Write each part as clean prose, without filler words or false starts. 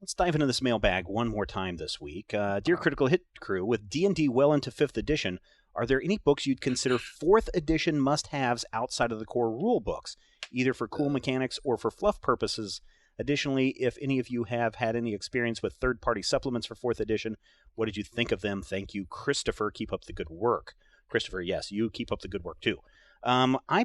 Let's dive into this mailbag one more time this week. Dear Critical Hit Crew, with D&D well into 5th edition, are there any books you'd consider 4th edition must-haves outside of the core rule books, either for cool mechanics or for fluff purposes? Additionally, if any of you have had any experience with third-party supplements for 4th edition, what did you think of them? Thank you, Christopher. Keep up the good work. Christopher, yes, you keep up the good work, too. I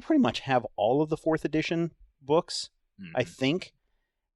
pretty much have all of the 4th edition books, I think.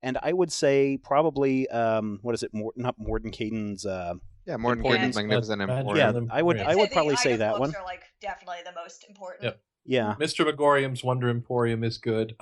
And I would say probably, what is it? Not Mordenkainen's. Mordenkainen's Magnificent Emporium. Yeah, I would probably say that one. Are like definitely the most important. Yep. Yeah. Mr. Megorium's Wonder Emporium is good.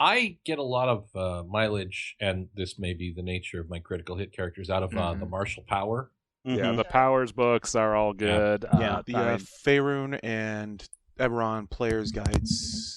I get a lot of mileage, and this may be the nature of my critical hit characters, out of the Martial Power. Yeah, the Powers books are all good. The Faerun and Eberron Player's Guides,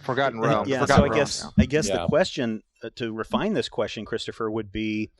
Forgotten Realms. Yeah, Forgotten so Realms, I guess the question, to refine this question, Christopher, would be,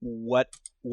what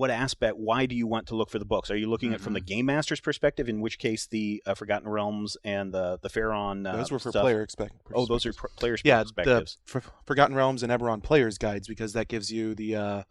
aspect, why do you want to look for the books? Are you looking at from the Game Master's perspective, in which case the Forgotten Realms and the Faerun those were for stuff? player perspectives. Oh, those are players' perspectives. The Forgotten Realms and Eberron Player's Guides, because that gives you the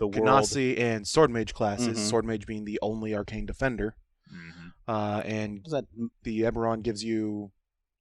Genasi and Sword Mage classes, Sword Mage being the only arcane defender. And the Eberron gives you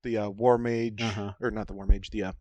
the War Mage, or not the War Mage, the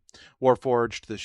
Warforged, the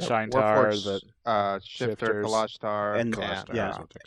Shintar, the Shifter, Kalashtar, and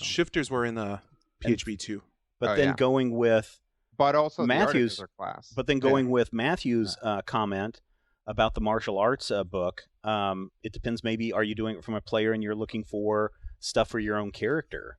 Shifters were in the PHB too. But then going with Matthew's class. But then going with Matthew's comment about the martial arts book, it depends. Maybe are you doing it from a player and you're looking for stuff for your own character?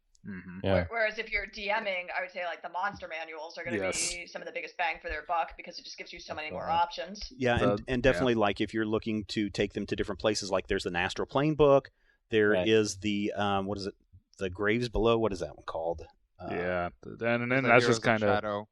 Whereas if you're DMing, I would say like the monster manuals are going to be some of the biggest bang for their buck, because it just gives you so many more options. Yeah, and definitely like if you're looking to take them to different places, like there's an Astral Plane book, there is the what is it, the Graves Below? What is that one called? And then that's just kind of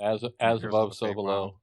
as above, so below.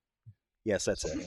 Yes, that's it.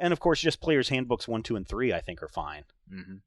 And of course, just players' handbooks 1, 2, and 3, I think, are fine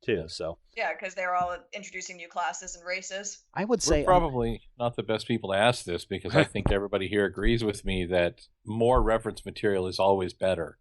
too. So because they're all introducing new classes and races. I would say we're probably not the best people to ask this, because I think everybody here agrees with me that more reference material is always better.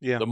Yeah, the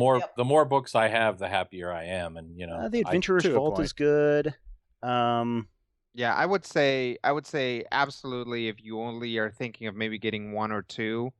more books I have, the happier I am, and the Adventurer's Vault is good. Yeah, I would say absolutely. If you only are thinking of maybe getting 1 or 2,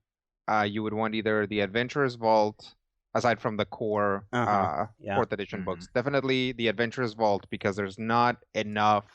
you would want either the Adventurer's Vault, aside from the core 4th edition books. Definitely the Adventurer's Vault, because there's not enough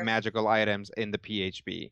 magical items in the PHB.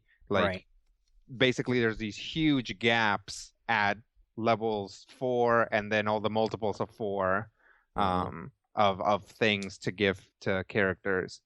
Basically, there's these huge gaps at levels 4 and then all the multiples of 4 of things to give to characters.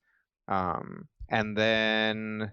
And then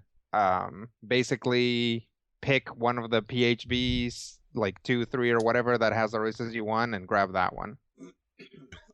basically pick one of the PHBs, like 2, 3, or whatever, that has the races you want, and grab that one.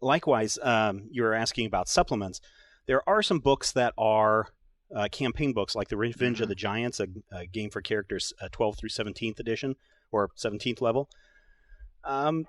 Likewise, you were asking about supplements. There are some books that are campaign books, like the Revenge of the Giants, a game for characters 12th through 17th edition, or 17th level.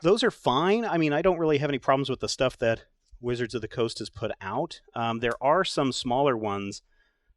Those are fine. I mean, I don't really have any problems with the stuff that Wizards of the Coast has put out. There are some smaller ones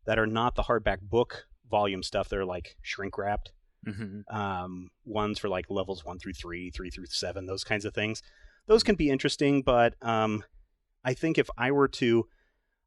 that are not the hardback book volume stuff. They're like shrink-wrapped. Ones for like levels 1 through 3, 3 through 7, those kinds of things. Those can be interesting, but I think if I were to,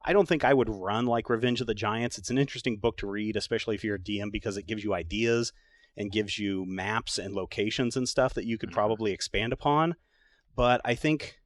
I don't think I would run like Revenge of the Giants. It's an interesting book to read, especially if you're a DM, because it gives you ideas and gives you maps and locations and stuff that you could probably expand upon. But I think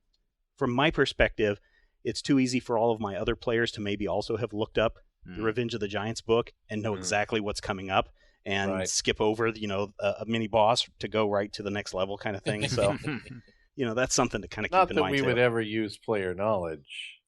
from my perspective, it's too easy for all of my other players to maybe also have looked up the Revenge of the Giants book and know exactly what's coming up, and skip over, a mini boss to go right to the next level kind of thing. So, that's something to kind of keep in mind. Not that we would ever use player knowledge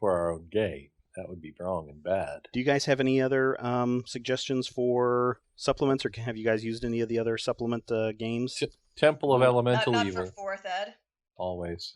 for our own game. That would be wrong and bad. Do you guys have any other suggestions for supplements, or have you guys used any of the other supplement games? Temple of Elemental Evil. Not for 4th ed. Always.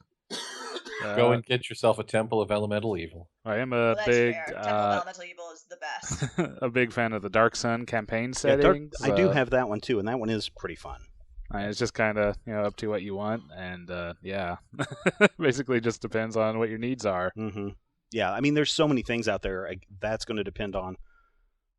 Go and get yourself a Temple of Elemental Evil. I am a big Temple of Elemental Evil is the best. a big fan of the Dark Sun campaign setting. I do have that one too, and that one is pretty fun. It's just kind of up to what you want, and basically just depends on what your needs are. Yeah, I mean, there's so many things out there. That's going to depend on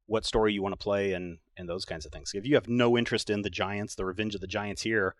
what story you want to play and those kinds of things. If you have no interest in the Giants, the Revenge of the Giants here,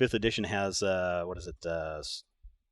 5th edition has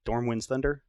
Stormwind's Thunder,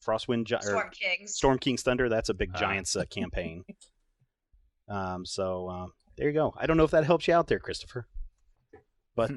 Storm King's Thunder. That's a big Giants campaign. So there you go. I don't know if that helps you out there, Christopher, but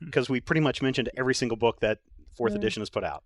because we pretty much mentioned every single book that 4th edition has put out.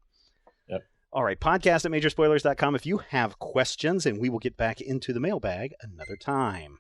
Yep. All right, podcast at majorspoilers.com if you have questions, and we will get back into the mailbag another time.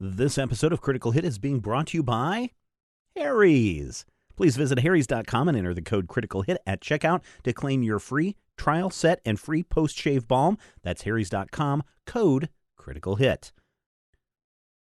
This episode of Critical Hit is being brought to you by Harry's. Please visit harrys.com and enter the code Critical Hit at checkout to claim your free trial set and free post-shave balm. That's harrys.com, code Critical Hit.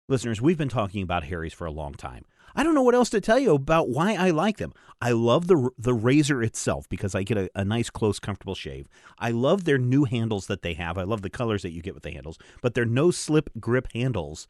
Listeners, we've been talking about Harry's for a long time. I don't know what else to tell you about why I like them. I love the razor itself because I get a nice, close, comfortable shave. I love their new handles that they have. I love the colors that you get with the handles. But their no-slip grip handles,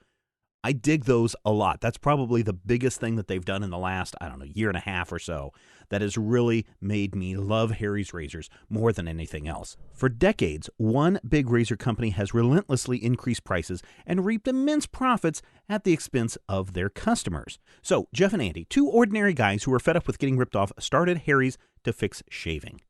I dig those a lot. That's probably the biggest thing that they've done in the last, year and a half or so that has really made me love Harry's razors more than anything else. For decades, one big razor company has relentlessly increased prices and reaped immense profits at the expense of their customers. So, Jeff and Andy, two ordinary guys who were fed up with getting ripped off, started Harry's to fix shaving.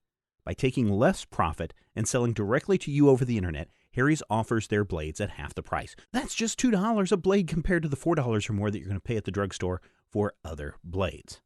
By taking less profit and selling directly to you over the internet, Harry's offers their blades at half the price. That's just $2 a blade compared to the $4 or more that you're going to pay at the drugstore for other blades.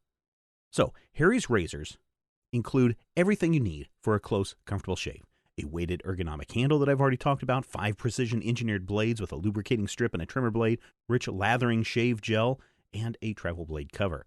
So, Harry's razors include everything you need for a close, comfortable shave. A weighted ergonomic handle that I've already talked about, 5 precision-engineered blades with a lubricating strip and a trimmer blade, rich lathering shave gel, and a travel blade cover.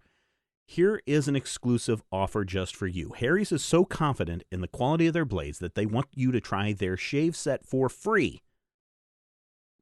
Here is an exclusive offer just for you. Harry's is so confident in the quality of their blades that they want you to try their shave set for free.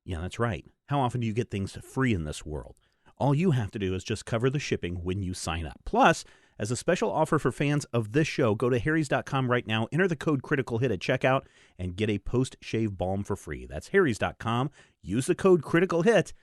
Yeah, that's right. How often do you get things free in this world? All you have to do is just cover the shipping when you sign up. Plus, as a special offer for fans of this show, go to harrys.com right now, enter the code Critical Hit at checkout, and get a post-shave balm for free. That's harrys.com. Use the code Critical Hit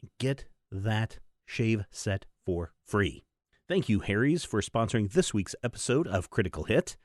and get that shave set for free. Thank you, Harry's, for sponsoring this week's episode of Critical Hit.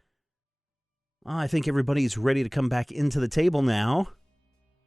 I think everybody's ready to come back into the table now.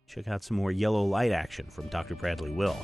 Check out some more yellow light action from Dr. Bradley Will.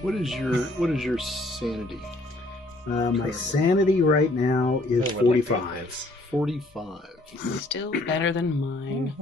What is your sanity? My sanity right now is 45. 45. Still better than mine.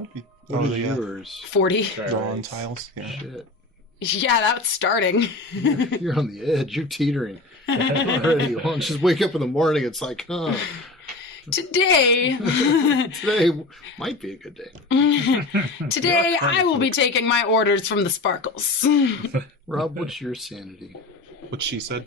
What is yours? 40. Drawing tiles. Yeah. Shit. Yeah, that's starting. You're on the edge. You're teetering already. Well, just wake up in the morning. It's like, Today might be a good day. Today I will be taking my orders from the Sparkles. Rob, what's your sanity? What she said.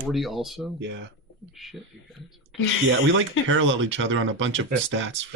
40 also? Yeah. Shit, you guys. Yeah, we parallel each other on a bunch of stats.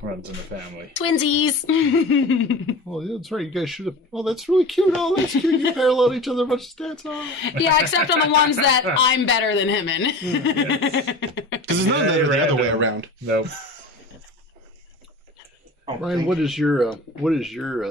Runs in the family. Twinsies. Oh, yeah, that's right. You guys should have. Oh, that's really cute. Oh, that's cute. You paralleled each other a bunch of stats. Oh. Yeah, except on the ones that I'm better than him in. Because it's not the other way around. Nope. Ryan, what is your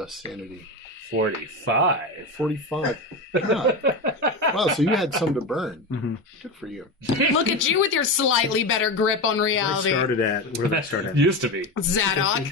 sanity? 45. 45. God. Wow, so you had some to burn. Mm-hmm. Good for you. Look at you with your slightly better grip on reality. I started at, where did I start at? Used to be. Zadok.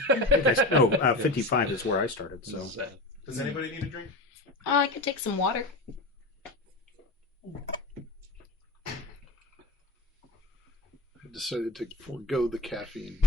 55 is where I started. So, does anybody need a drink? I could take some water. I decided to forego the caffeine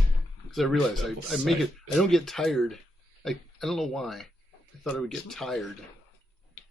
because I realized I make it. I don't get tired. I don't know why. I thought I would get tired,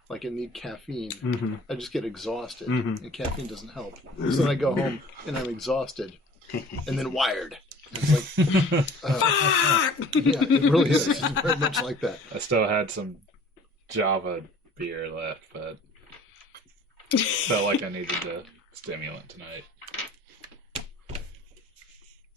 like I need caffeine. Mm-hmm. I just get exhausted, and caffeine doesn't help. So then I go home and I'm exhausted, and then wired. It's like, yeah, it really is. It's very much like that. I still had some Java beer left, but felt like I needed the stimulant tonight.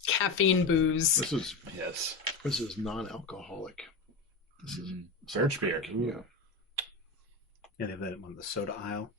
Caffeine booze. This is non-alcoholic. This is Birch beer. Yeah. yeah, they have that on the soda aisle.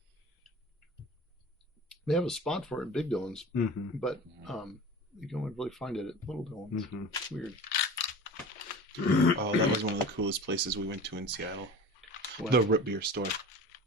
They have a spot for it in Big Dylan's, Mm-hmm. but you can only really find it at Little Dylan's. Mm-hmm. It's weird. Oh, that was one of the coolest places we went to in Seattle. Wow. The root beer store.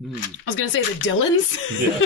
I was going to say the Dylans. Yeah,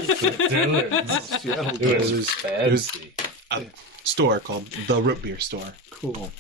Dylan's. Seattle It was fancy. A store called the Root Beer Store. Cool.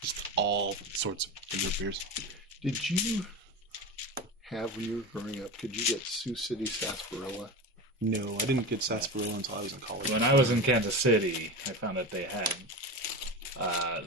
Just all sorts of root beers. Did you have when you were growing up? Could you get Sioux City sarsaparilla? No, I didn't get sarsaparilla until I was in college. When I was in Kansas City, I found that they had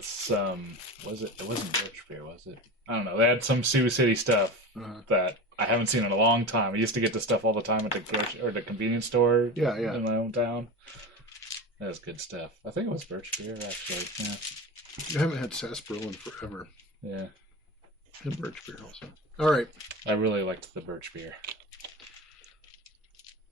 some. It wasn't birch beer, was it? I don't know. They had some Sioux City stuff that I haven't seen in a long time. I used to get this stuff all the time at the convenience store. Yeah. In my hometown. That was good stuff. I think it was birch beer, actually. Yeah. I haven't had sarsaparilla in forever. Yeah. And birch beer also. All right. I really liked the birch beer.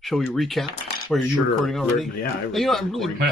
Shall we recap? Or are you recording already? Yeah, I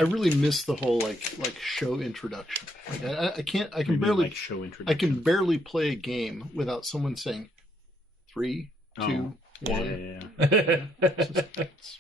really miss the whole like show introduction. Like I can barely show introduction. I can barely play a game without someone saying 3, 2, 1. Yeah.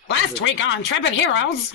Last week on Intrepid Heroes.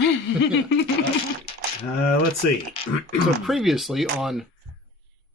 Let's see. So previously on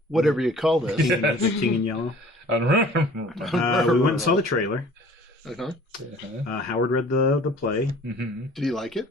whatever you call this, King in Yellow. We went and saw the trailer. Howard read the play. Mm-hmm. Did he like it?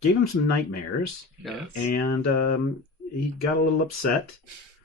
Gave him some nightmares. Yes. And he got a little upset.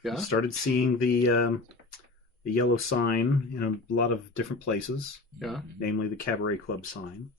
Yeah. Started seeing the yellow sign in a lot of different places. Yeah. Namely the Cabaret Club sign.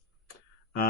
Went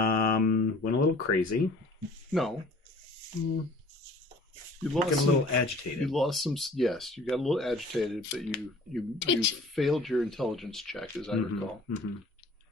a little crazy. No. You got a little agitated. You lost some. Yes, you got a little agitated, but you failed your intelligence check, as I recall. Mm-hmm.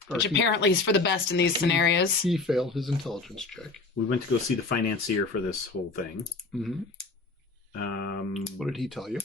Which apparently is for the best in these scenarios. He failed his intelligence check. We went to go see the financier for this whole thing. Mm-hmm. What did he tell you?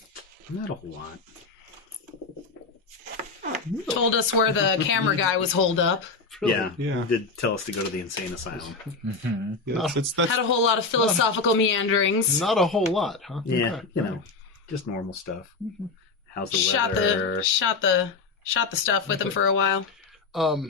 Not a whole lot. Told us where the camera guy was holed up. Really? Yeah. Did tell us to go to the insane asylum. Mm-hmm. Yeah, that's had a whole lot of philosophical meanderings. Not a whole lot, huh? Yeah, just normal stuff. How's the weather? Shot the stuff with him for a while.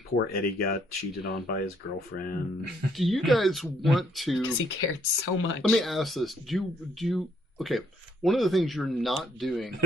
Poor Eddie got cheated on by his girlfriend. Do you guys want to? Because he cared so much. Let me ask this: Do you? Okay, one of the things you're not doing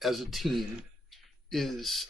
as a team is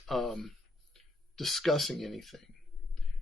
discussing anything.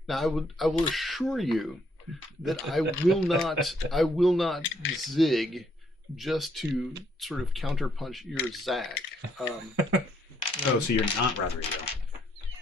Now, I will assure you that I will not zig just to sort of counterpunch your zag. So you're not Rodrigo.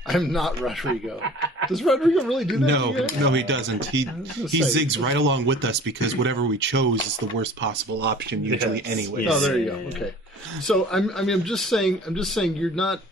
I'm not Rodrigo. Does Rodrigo really do that? No, he doesn't. He zigs right along with us because whatever we chose is the worst possible option usually anyway. Oh, there you go. Okay. So I'm just saying you're not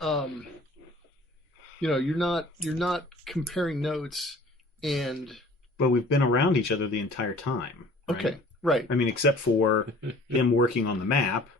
you're not comparing notes and. Well, we've been around each other the entire time. Right? Okay. Right. I mean, except for him working on the map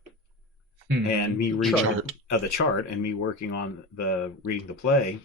and me reading the chart and me working on reading the play.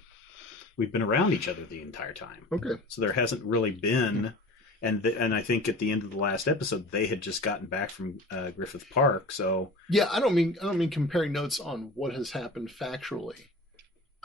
We've been around each other the entire time. Okay. So there hasn't really been, and I think at the end of the last episode they had just gotten back from Griffith Park. So yeah, I don't mean comparing notes on what has happened factually.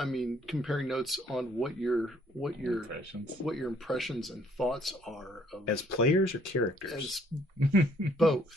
I mean comparing notes on what your impressions and thoughts are of as players or characters. As both.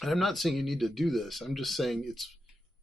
And I'm not saying you need to do this. I'm just saying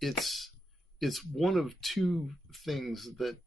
it's one of two things that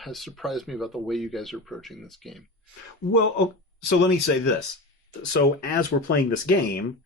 has surprised me about the way you guys are approaching this game. Well, so let me say this. So as we're playing this game,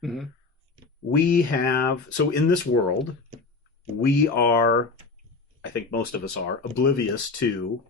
we have in this world. We are, I think most of us are, oblivious to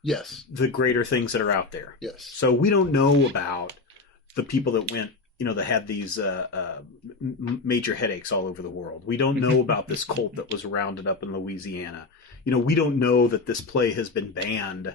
the greater things that are out there. Yes. So we don't know about the people that went, that had these major headaches all over the world. We don't know about this cult that was rounded up in Louisiana. We don't know that this play has been banned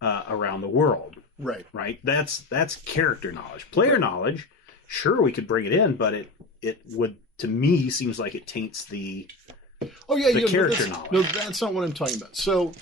around the world. Right. Right. That's character knowledge. Player knowledge, sure, we could bring it in, but it would, to me, seems like it taints the character knowledge. No, that's not what I'm talking about. So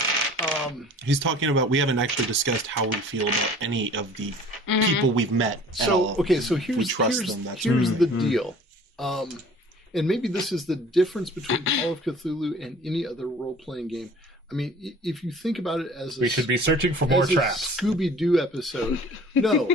he's talking about we haven't actually discussed how we feel about any of the people we've met. So here's the deal. And maybe this is the difference between Call of Cthulhu and any other role-playing game. I mean, if you think about it as we should be searching for more traps. Scooby-Doo episode. No,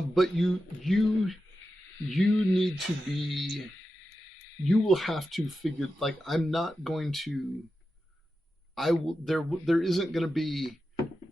but you need to be. You will have to figure. Like, I'm not going to. I will. There isn't going to be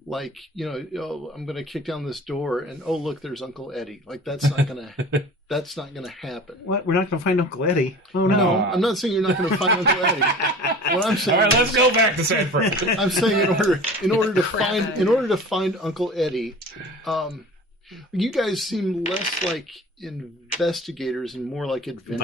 like, oh, I'm going to kick down this door and, oh, look, there's Uncle Eddie. Like, that's not going to happen. What? We're not going to find Uncle Eddie? Oh, no. No, I'm not saying you're not going to find Uncle Eddie. What I'm saying, all right, let's go back to Sanford. I'm saying in order to find Uncle Eddie, you guys seem less like investigators and more like adventurers.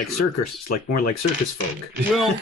More like circus folk. Well,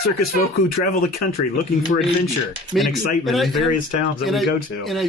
circus folk who travel the country looking for adventure and excitement in various towns that we go to. And I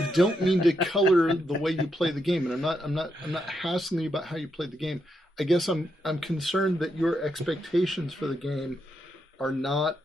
don't mean to color the way you play the game. And I'm not hassling you about how you play the game. I guess I'm concerned that your expectations for the game are not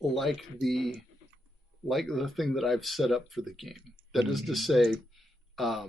like the thing that I've set up for the game. That is to say, yeah,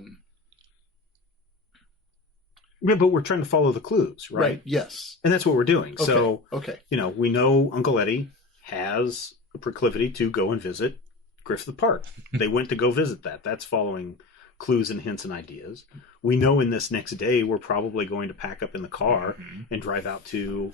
but we're trying to follow the clues, right? Yes, and that's what we're doing. Okay. So, okay, we know Uncle Eddie has a proclivity to go and visit Griffith Park. They went to go visit that. That's following clues and hints and ideas. We know in this next day we're probably going to pack up in the car and drive out to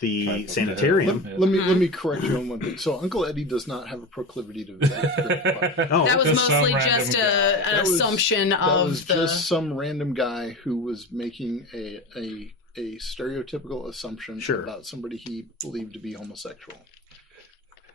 the sanitarium. Let me correct you on one thing. So Uncle Eddie does not have a proclivity to visit Griffith Park. That was mostly just an assumption of that was just some random guy who was making a stereotypical assumption about somebody he believed to be homosexual.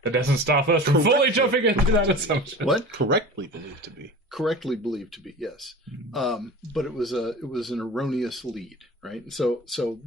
That doesn't stop us from fully jumping into that assumption. What? Correctly believed to be. Correctly believed to be, yes. But it was an erroneous lead, right? So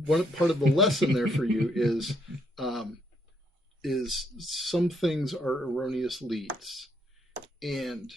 one part of the lesson there for you is some things are erroneous leads, and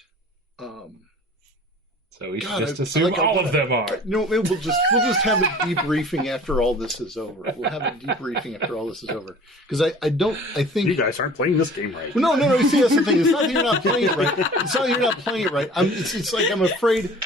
so we should just assume all of them are. No, we'll just have a debriefing after all this is over. We'll have a debriefing after all this is over, because I think you guys aren't playing this game right. No. You see, that's the thing. It's not that you're not playing it right. It's not that you're not playing it right. It's like I'm afraid.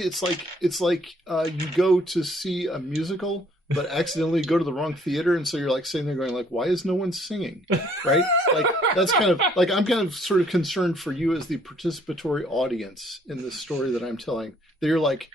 It's like you go to see a musical, but accidentally go to the wrong theater, and so you're like sitting there going like, why is no one singing, right? Like that's kind of like I'm kind of sort of concerned for you as the participatory audience in this story that I'm telling. That you're like,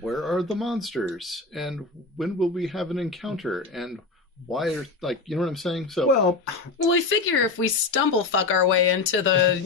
where are the monsters, and when will we have an encounter, and why are, like, you know what I'm saying? So well, we figure if we stumble fuck our way into the,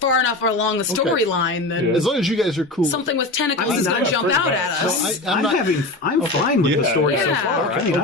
far enough along the storyline, then as long as you guys are cool, something with tentacles is going to jump out at us. So I'm fine with the story so far. I mean,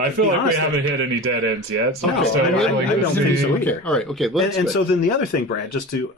I feel like we haven't hit any dead ends yet. So I don't think so either. All right, okay. And so then the other thing, Brad, just to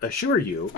assure you,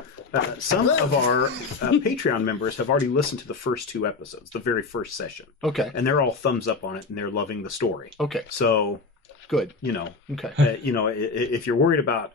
some of our Patreon members have already listened to the first 2 episodes, the very first session. Okay. And they're all thumbs up on it, and they're loving the story. Okay. So, good. Okay. If you're worried about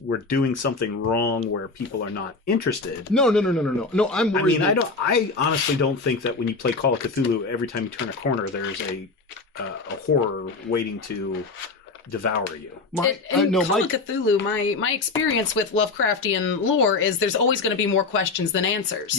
we're doing something wrong where people are not interested. No. I'm worried. I honestly don't think that when you play Call of Cthulhu, every time you turn a corner, there's a horror waiting to devour you. Call of Cthulhu, my experience with Lovecraftian lore is there's always going to be more questions than answers.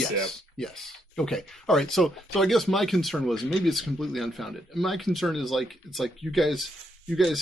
Yes. Okay. All right. So I guess my concern was, and maybe it's completely unfounded. And my concern is it's like you guys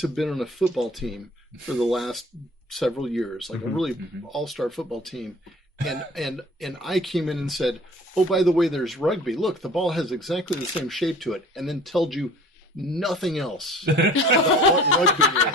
have been on a football team for the last several years, like a really all-star football team. And I came in and said, oh, by the way, there's rugby. Look, the ball has exactly the same shape to it. And then told you nothing else about what rugby is.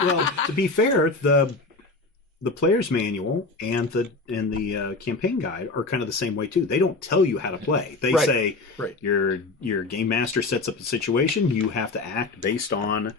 Well, to be fair, the player's manual and the campaign guide are kind of the same way too. They don't tell you how to play. They say your game master sets up a situation. You have to act based on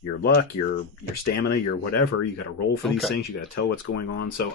your luck, your stamina, your whatever. You got to roll for these things. You got to tell what's going on. So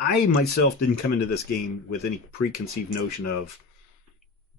I myself didn't come into this game with any preconceived notion of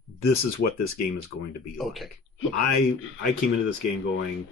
this is what this game is going to be like. I came into this game going,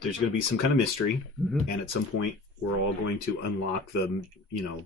there's going to be some kind of mystery, and at some point we're all going to unlock the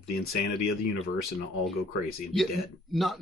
insanity of the universe and all go crazy and be dead. I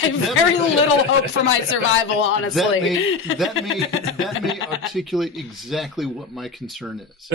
have very little hope for my survival, honestly. That may articulate exactly what my concern is.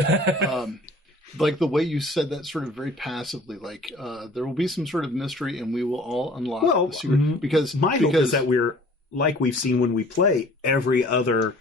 Like the way you said that sort of very passively, like there will be some sort of mystery and we will all unlock the secret. Because my hope is that we're like we've seen when we play every other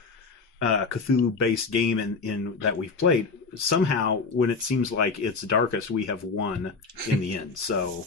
Cthulhu-based game in that we've played. Somehow, when it seems like it's darkest, we have won in the end. So,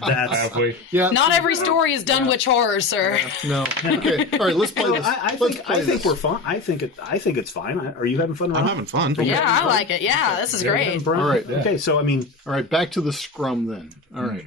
That's yeah. Not every story is Dunwich horror, sir. No. Okay. All right. Let's play this. I think we're fine. I think it's fine. Are you having fun? I'm having fun. Okay. Yeah, I like it. Yeah, this is great. All right. Yeah. Okay. So I mean, all right. Back to the scrum then. All right.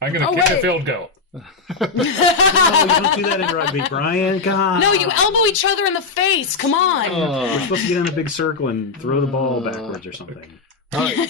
I'm gonna kick a field goal. No, you don't do that in rugby, Brian. God. No, you elbow each other in the face. Come on. We're supposed to get in a big circle and throw the ball backwards or something. All right.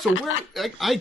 So where I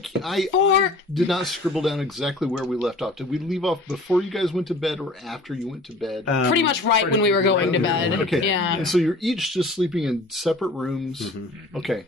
did not scribble down exactly where we left off. Did we leave off before you guys went to bed or after you went to bed? Pretty much right when we were going to bed. Okay. Yeah. And so you're each just sleeping in separate rooms. Mm-hmm. Okay.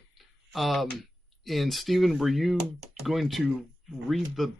And Stephen, were you going to read the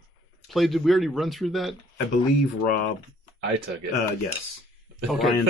play? Did we already run through that? I believe Rob. I took it. Yes. Okay.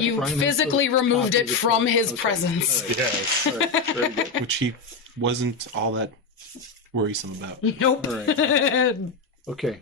You physically removed it from his presence. Right. Yes. All right. Very good. Which he wasn't all that worrisome about. Nope. All right. Okay.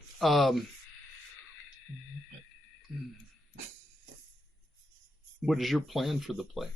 What is your plan for the play?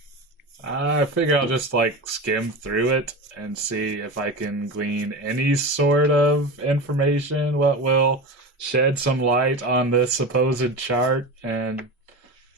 I figure I'll just skim through it and see if I can glean any sort of information, what will shed some light on this supposed chart and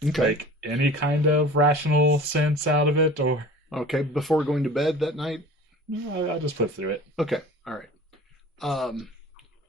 make any kind of rational sense out of it. Or before going to bed that night? I'll just flip through it. Okay, all right.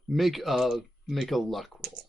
Make a luck roll.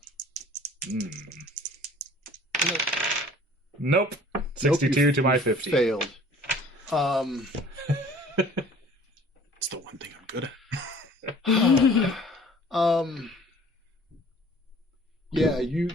Nope. 62 to my 50. Failed. It's the one thing I'm good at. Yeah, you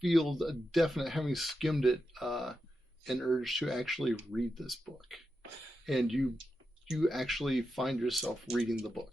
feel a definite, having skimmed it, an urge to actually read this book, and you actually find yourself reading the book,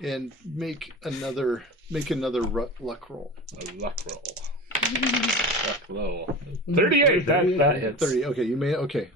and make another luck roll. A luck roll. Luck roll. 38. That hits. 30. Okay, you may. Okay.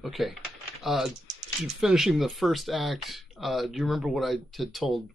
Finishing the first act. Do you remember what I had told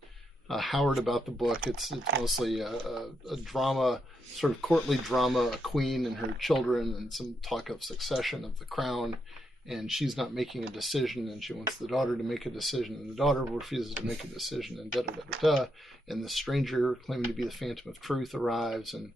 Howard about the book? It's mostly a drama, sort of courtly drama, a queen and her children, and some talk of succession of the crown. And she's not making a decision, and she wants the daughter to make a decision, and the daughter refuses to make a decision, and da-da-da-da-da. And the stranger, claiming to be the Phantom of Truth, arrives, and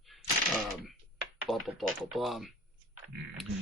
blah, blah, blah, blah, blah.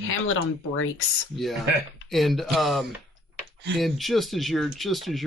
Hamlet on breaks. Yeah. And just as you're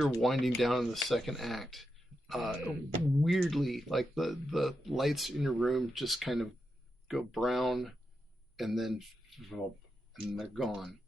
winding down in the second act, weirdly, like the lights in your room just kind of go brown, and then they're gone.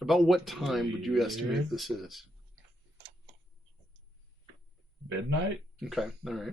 About what time would you estimate this is? Midnight? Okay, all right.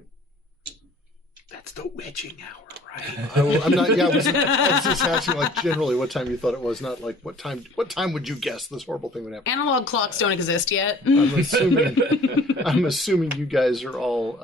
That's the witching hour, right? I'm not. Yeah, I was just asking, generally, what time you thought it was, not what time. What time would you guess this horrible thing would happen? Analog clocks don't exist yet. I'm assuming you guys are all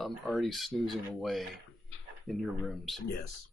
already snoozing away in your rooms. Yes.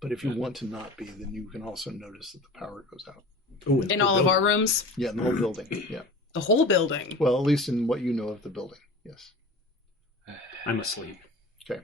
But if you want to not be, then you can also notice that the power goes out. Ooh, in all of our rooms? Yeah, in the whole building. Yeah. The whole building? Well, at least in what you know of the building. Yes. I'm asleep. Okay.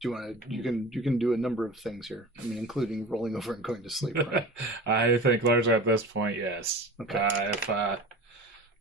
Do you want to? You can do a number of things here. I mean, including rolling over and going to sleep. Right? I think largely at this point, yes. Okay. Well,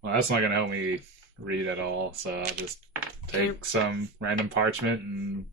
that's not going to help me read at all. So I'll just take some random parchment and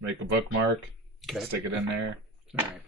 make a bookmark. Okay. Stick it in there. All right.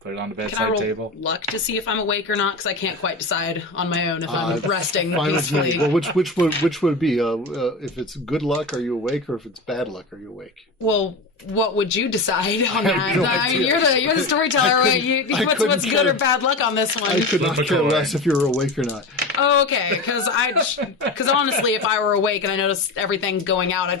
Put it on the Can I bedside roll table. luck to see if I'm awake or not? Because I can't quite decide on my own if I'm resting Fine with me. peacefully. Well, which would it be? If it's good luck, are you awake? Or if it's bad luck, are you awake? Well, what would you decide on I that? have no I mean, idea. you're the storyteller, right? What's good or bad luck on this one? I could not care less if you're awake or not. Oh, okay, because honestly, if I were awake and I noticed everything going out, I'd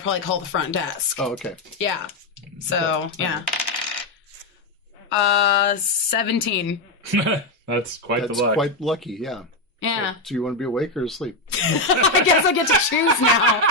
probably call the front desk. Oh, okay. Yeah. So, yeah. 17. That's quite the luck. That's quite lucky, yeah. Yeah. So you want to be awake or asleep? I guess I get to choose now.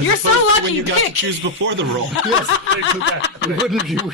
You're so lucky. When you got to choose before the roll. Yes. Exactly. Wouldn't you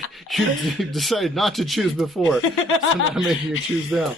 decided not to choose before, so now making you choose now.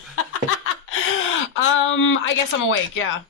I guess I'm awake, yeah.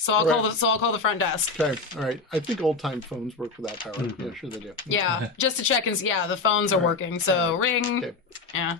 So I'll call the front desk. Okay, all right. I think old-time phones work without power. Mm-hmm. Yeah, sure they do. Yeah, just to check and the phones are working. So ring. Okay. Yeah.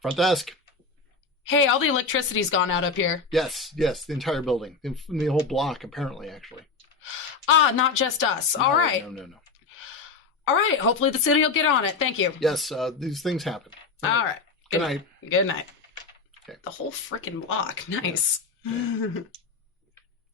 Front desk. Hey, all the electricity's gone out up here. Yes, the entire building, the whole block, apparently, actually. Ah, not just us. All right. No. All right. Hopefully the city will get on it. Thank you. Yes, these things happen. All right. Good night. Good night. Okay. The whole freaking block. Nice.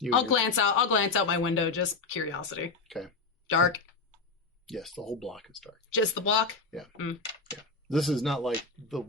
Yeah. I'll glance out my window, just curiosity. Okay. Dark. Yes, the whole block is dark. Just the block? Yeah. Mm. Yeah. This is not like the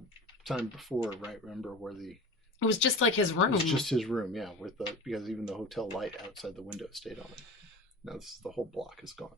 time before, right? Remember where It was just like his room. It was just his room, yeah, because even the hotel light outside the window stayed on it. Now this is the whole block is gone.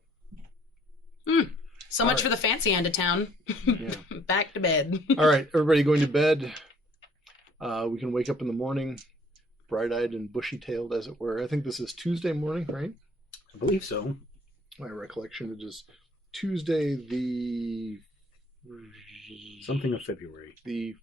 So much for the fancy end of town. Yeah. Back to bed. All right, everybody going to bed. We can wake up in the morning, bright-eyed and bushy-tailed, as it were. I think this is Tuesday morning, right? I believe so. My recollection is Tuesday, the something of February. The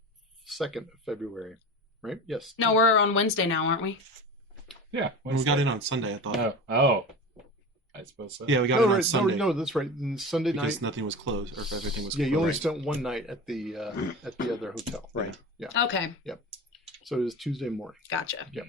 2nd of February, right? Yes. No, we're on Wednesday now, aren't we? Yeah. We got in on Sunday, I thought. Oh. I suppose so. Yeah, we got in on right, Sunday. No, that's right. Sunday night. Because nothing was closed, or if everything was Yeah, closed. you only spent one night at the other hotel. Right. Yeah. Okay. Yep. So it was Tuesday morning. Gotcha. Yep.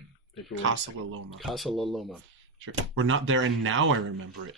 Casa La Loma. Casa La Loma. Sure. We're not there, and now I remember it.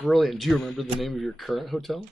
Brilliant. Do you remember the name of your current hotel?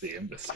The Embassy.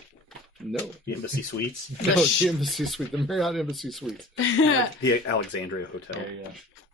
No. The Embassy Suites? No, the Embassy Suite. The Marriott Embassy Suites. The Alexandria Hotel.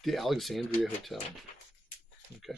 The Alexandria Hotel. Okay.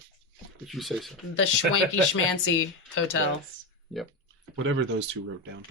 If you say so. The Schwanky Schmancy Hotel. Yes. Yep. Whatever those two wrote down.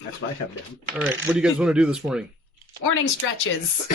That's what I have down. All right. What do you guys want to do this morning? Morning stretches.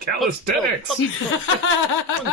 Calisthenics. 1,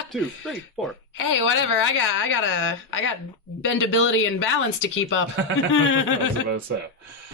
2, 3, 4. Hey, whatever. I got bendability and balance to keep up. I suppose so.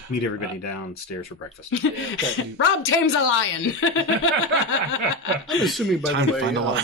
Meet everybody downstairs for breakfast. Okay. Rob tames a lion. I'm assuming, by Time the to way, find a what lot.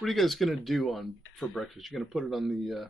are you guys gonna do for breakfast? You're gonna put it on the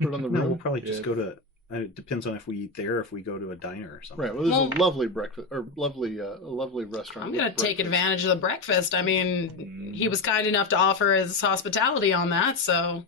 No, we'll room? probably just go to. It depends on if we eat there, or if we go to a diner or something. Right. Well, there's a lovely breakfast or a lovely restaurant. I'm gonna take advantage of the breakfast. I mean, he was kind enough to offer his hospitality on that, so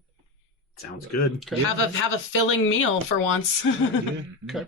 Sounds good. Okay. have a filling meal for once. Okay.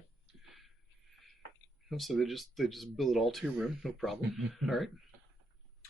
So they just bill it all to your room, no problem. All right.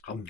Yum,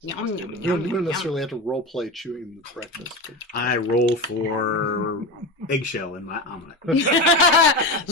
You yum, don't yum, necessarily have to role play chewing the breakfast. But... I roll for eggshell in my omelet.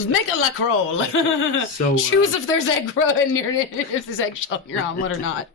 Make a luck roll. So choose if there's if there's eggshell in your omelet or not.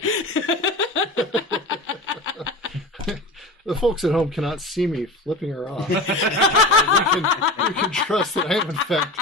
The folks at home cannot see me flipping her off. You can trust that I am in fact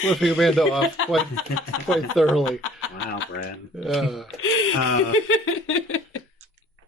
flipping Amanda off quite thoroughly. Wow, Brad. Uh,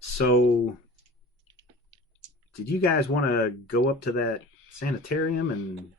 So, did you guys want to go up to that sanitarium and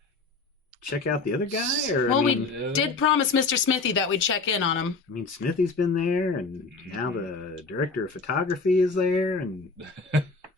check out the other guy? Or Well, I mean, we did promise Mr. Smithy that we'd check in on him. I mean, Smithy's been there, and now the director of photography is there, and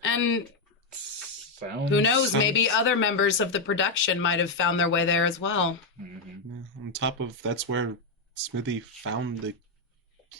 And Sounds... who knows, maybe other members of the production might have found their way there as well. Mm-hmm. On top of that's where Smithy found the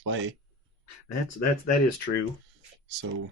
play. that is true. So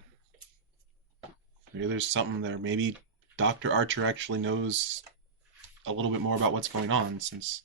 maybe there's something there. Maybe Dr. Archer actually knows a little bit more about what's going on, since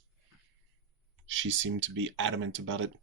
she seemed to be adamant about it.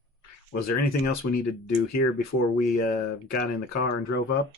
Was there anything else we needed to do here before we got in the car and drove up?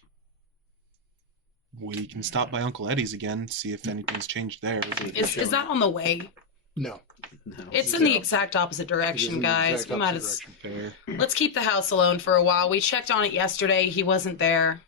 We can stop by Uncle Eddie's again, see if anything's changed there. Is that on the way? no. No. It's in the exact opposite direction, guys. We might as Fair. let's keep the house alone for a while. We checked on it yesterday. He wasn't there.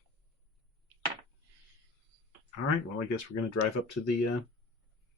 All right. Well, I guess we're going to drive up to the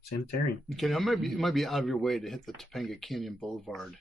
sanitarium. Okay, now it might be out of your way to hit the Topanga Canyon Boulevard.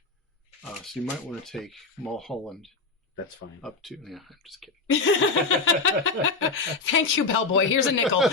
So you might want to take Mulholland That's fine. up to... Yeah, I'm just kidding. Thank you, bellboy. Here's a nickel.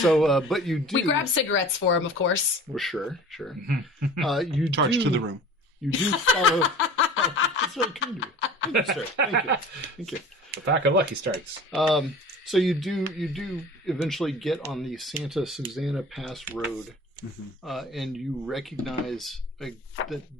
So, but you do... We grabbed cigarettes for him, of course. Well, sure. Charge to the room. You do follow... That's very kind of you. Sir, thank you. A pack of Lucky Strikes. So you do eventually get on the Santa Susana Pass Road and you recognize that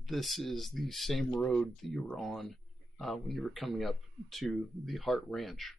this is the same road that you were on when you were coming up to the Hart Ranch.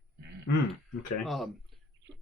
Okay.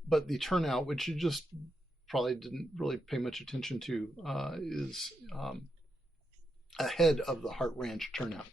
But the turnout, which you just probably didn't really pay much attention to, is ahead of the Hart Ranch turnout.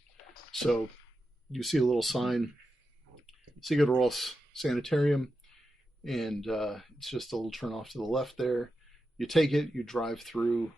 So you see a little sign, Sigur Ross Sanitarium, and it's just a little turn off to the left there. You take it, you drive through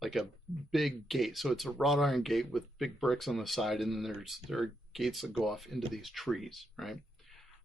like a big gate. So it's a wrought iron gate with big bricks on the side, and then there are gates that go off into these trees, right?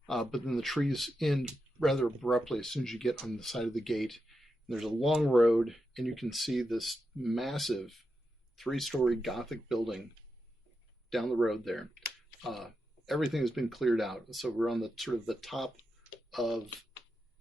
But then the trees end rather abruptly as soon as you get on the side of the gate. There's a long road, and you can see this massive 3-story Gothic building down the road there. Everything has been cleared out. So we're on the sort of the top of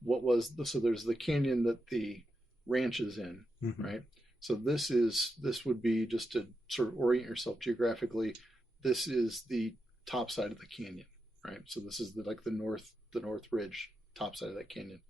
what was so there's the canyon that the ranch is in, right? So this would be, just to sort of orient yourself geographically, this is the top side of the canyon, right? So this is the north ridge, top side of that canyon.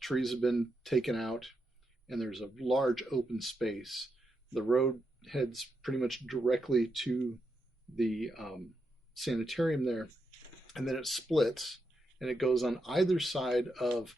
Trees have been taken out, and there's a large open space. The road heads pretty much directly to the sanitarium there, and then it splits, and it goes on either side of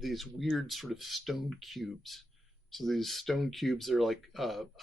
these weird sort of stone cubes. So these stone cubes, there are like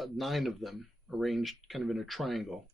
9 of them arranged kind of in a triangle.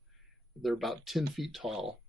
They're about 10 feet tall,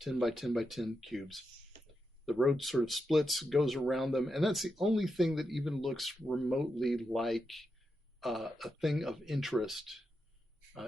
10 by 10 by 10 cubes. The road sort of splits, goes around them, and that's the only thing that even looks remotely like a thing of interest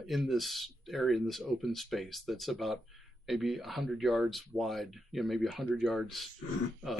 in this area, in this open space that's about maybe 100 yards wide, maybe 100 yards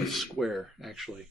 square, actually.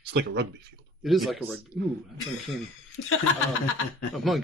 It's like a rugby field. It is like a rugby. Ooh, that's uncanny.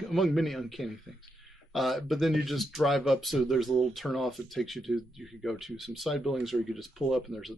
Among many uncanny things. But then you just drive up, so there's a little turnoff that takes you to, you could go to some side buildings, or you could just pull up, and there's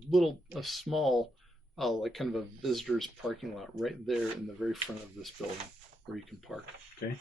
a small, like kind of a visitor's parking lot right there in the very front of this building where you can park. Okay.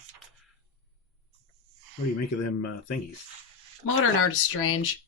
What do you make of them thingies? Modern art is strange.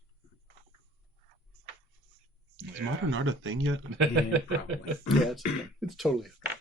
Is modern art a thing yet? Yeah, probably. Yeah, it's a thing. It's totally a thing.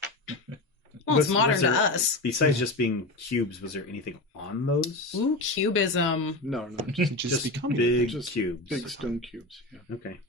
Well, it's modern to us. Besides just being cubes, was there anything on those? Ooh, cubism. No, just becoming big just cubes. Big stone cubes. Yeah. Okay.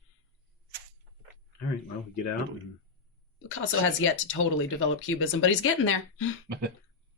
All right. Well, we get out and Picasso has yet to totally develop cubism, but he's getting there.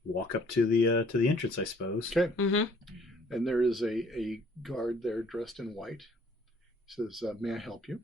walk up to the entrance, I suppose. Okay. And there is a guard there dressed in white. He says, "May I help you?"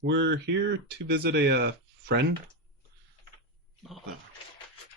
We're here to visit a friend.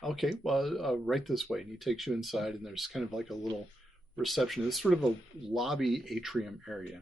Okay, well, right this way. And he takes you inside, and there's kind of like a little reception. It's sort of a lobby atrium area,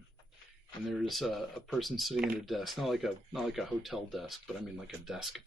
and there's a person sitting at a desk, not like a hotel desk, but I mean like a desk,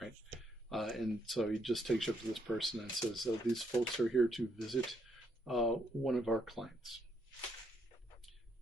right? And so he just takes you up to this person and says, "These folks are here to visit one of our clients."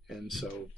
And so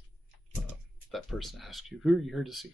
that person asks you, "Who are you here to see?"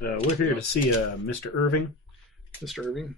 We're here to see Mr. Irving. Mr. Irving?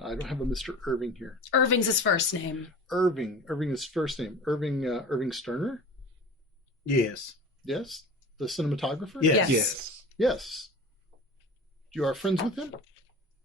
I don't have a Mr. Irving here. Irving's his first name. Irving is first name. Irving Sterner? Yes. Yes? The cinematographer? Yes. You are friends with him?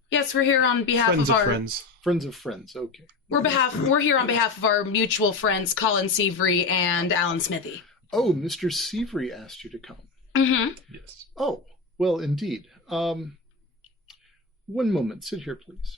Yes, we're here on behalf Friends of our friends. Friends of friends, okay. We're here on behalf of our mutual friends Colin Seavery and Alan Smithy. Oh, Mr. Seavery asked you to come. Mm-hmm. Yes. Oh, well, indeed. One moment. Sit here, please.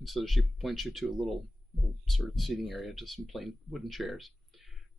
And so she points you to a little sort of seating area, just some plain wooden chairs.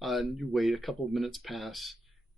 And you wait. A couple of minutes pass,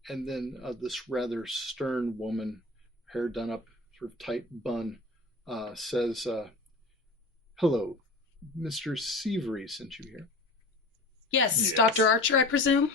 and then this rather stern woman, hair done up, sort of tight bun, says, "Hello, Mr. Seavery sent you here." Yes, Dr. Archer, I presume?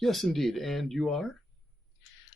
Yes, indeed. And you are?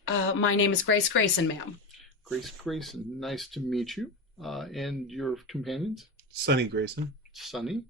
My name is Grace Grayson, ma'am. Grace Grayson. Nice to meet you. And your companions? Sonny Grayson. Sonny?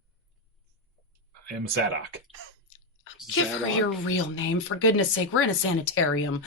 I am Zadok. Give her your real name, for goodness sake. We're in a sanitarium.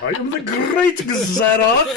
I am the great Zadok.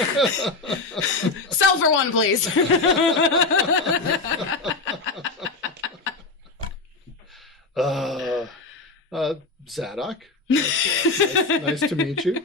Sell for one, please. Zadok. Nice to meet you.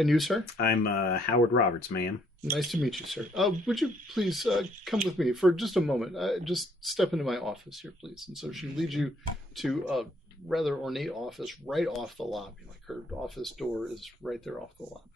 And you, sir? I'm Howard Roberts, ma'am. Nice to meet you, sir. Would you please come with me for just a moment? Just step into my office here, please. And so she leads you to a rather ornate office right off the lobby. Like her office door is right there off the lobby.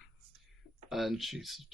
And she says,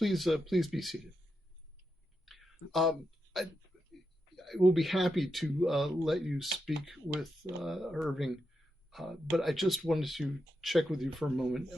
please be seated. I will be happy to let you speak with Irving, but I just wanted to check with you for a moment.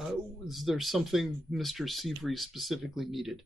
Is there something Mr. Seavery specifically needed?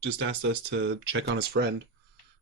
Just asked us to check on his friend,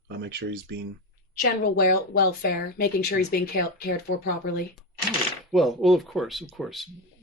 make sure he's being... General welfare, making sure he's being cared for properly. Well, of course.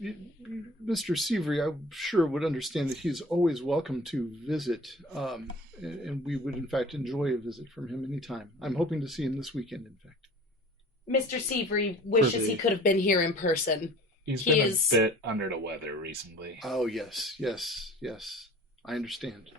Mr. Seavery, I'm sure, would understand that he's always welcome to visit, and we would, in fact, enjoy a visit from him anytime. I'm hoping to see him this weekend, in fact. Mr. Seavery wishes he could have been here in person. He's been a bit under the weather recently. Oh, yes. I understand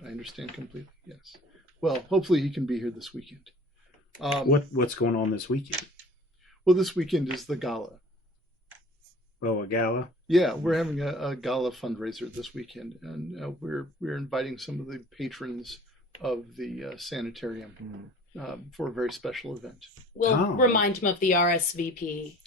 completely, yes. Well, hopefully he can be here this weekend. What's going on this weekend? Well, this weekend is the gala. Oh, a gala? Yeah, we're having a gala fundraiser this weekend, and we're inviting some of the patrons of the sanitarium for a very special event. We'll remind him of the RSVP.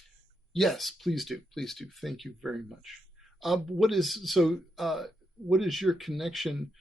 Yes, please do. Thank you very much. What is your connection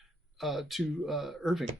to Irving?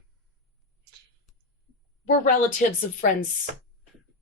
We're relatives of friends.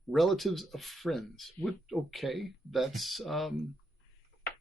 Relatives of friends. Okay, that's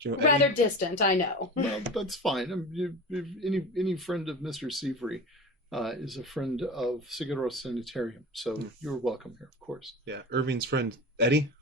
rather distant, I know. Well, that's fine. Any friend of Mr. Seavery is a friend of Sigur Ross Sanitarium, so you're welcome here, of course. Yeah, Irving's friend Edward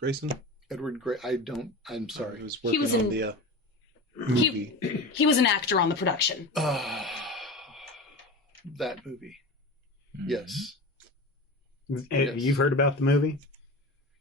Grayson. I'm sorry. He was on the movie. He was an actor on the production. That movie. Mm-hmm. Yes. You've heard about the movie?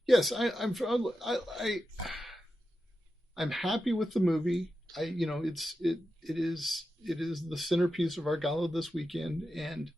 Yes, I'm happy with the movie. It is the centerpiece of our gala this weekend, and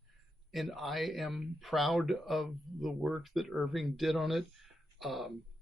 I am proud of the work that Irving did on it.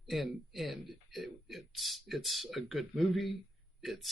It's a good movie. You've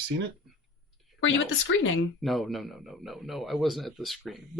seen it? Were you at the screening? No. I wasn't at the screening.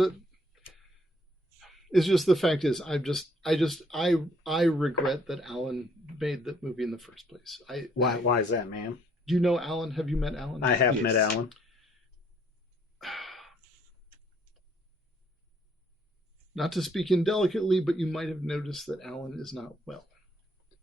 It's just the fact is, I regret that Alan made that movie in the first place. Why is that, ma'am? Do you know Alan? Have you met Alan? I have met Alan. Not to speak indelicately, but you might have noticed that Alan is not well.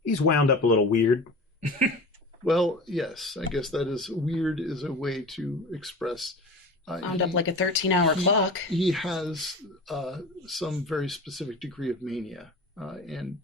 He's wound up a little weird. Well, yes, I guess that is weird is a way to express. Wound up like a 13-hour clock. He has some very specific degree of mania, and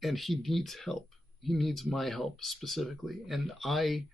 he needs help. He needs my help specifically, and I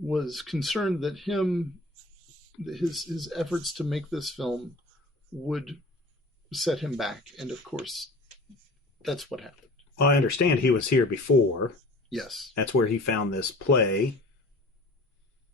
was concerned that his efforts to make this film would set him back, and of course, that's what happened. Well, I understand he was here before. Yes. That's where he found this play,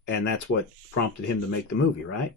and that's what prompted him to make the movie, right?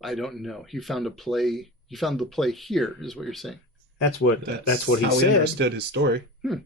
I don't know. He found a play. He found the play here, is what you're saying. That's what he how said. He understood his story. He had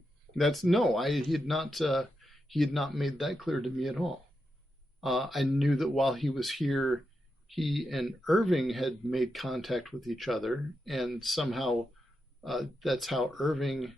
not made that clear to me at all. I knew that while he was here, he and Irving had made contact with each other, and somehow that's how Irving.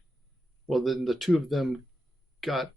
Well, then the two of them got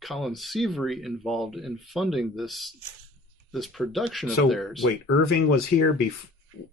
Colin Seavery involved in funding this production of theirs. Wait, Irving was here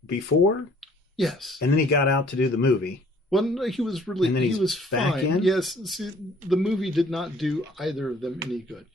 before? Yes. And then he got out to do the movie. Well, no, he was really, and then he was fine. In? Yes. See, the movie did not do either of them any good.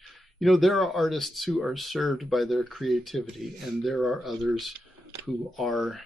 There are artists who are served by their creativity, and there are others who are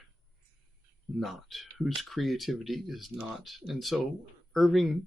not, whose creativity is not. And so Irving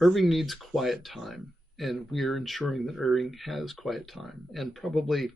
needs quiet time, and we are ensuring that Irving has quiet time. And probably,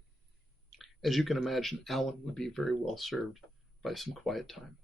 as you can imagine, Alan would be very well served by some quiet time.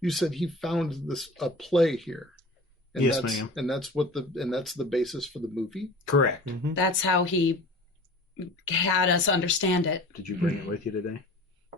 You said he found a play here. And yes, ma'am. And that's the basis for the movie? Correct. Mm-hmm. That's how he had us understand it. Did you bring it with you today?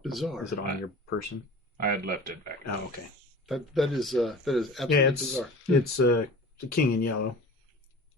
Bizarre. Is it on your person? I had left it back. Oh, okay. That is absolutely bizarre. It's the King in Yellow.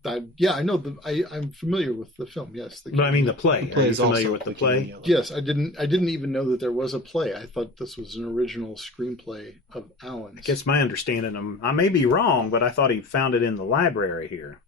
I know I'm familiar with the film. Yes, but I mean the play. The play Are you is familiar also with the the play? King in Yellow. Yes, I didn't even know that there was a play. I thought this was an original screenplay of Alan's. I guess my understanding, I may be wrong, but I thought he found it in the library here.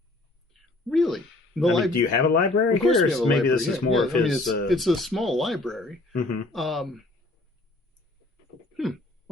Really? Do you have a library of course here? we have a Maybe library. this is more of his. It's a small library. Mm-hmm.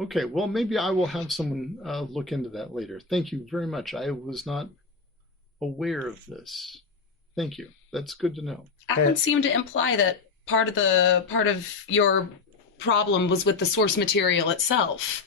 Okay, well, maybe I will have someone look into that later. Thank you very much. I was not aware of this. Thank you. That's good to know. Alan seemed to imply that part of your problem was with the source material itself.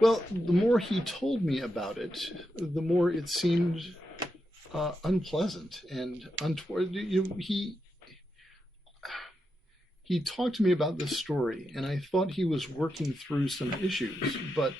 Well, the more he told me about it, the more it seemed unpleasant and untoward. He talked to me about this story, and I thought he was working through some issues, but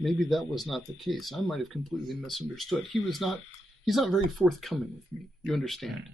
maybe that was not the case. I might have completely misunderstood. He's not very forthcoming with me. You understand?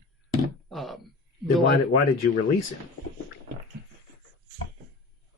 Why did you release him?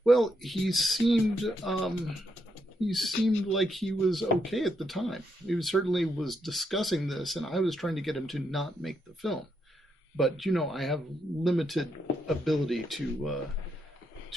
Well, he seemed like he was okay at the time. He certainly was discussing this, and I was trying to get him to not make the film. But I have limited ability to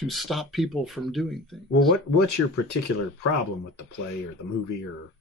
stop people from doing things. Well, what's your particular problem with the play or the movie, or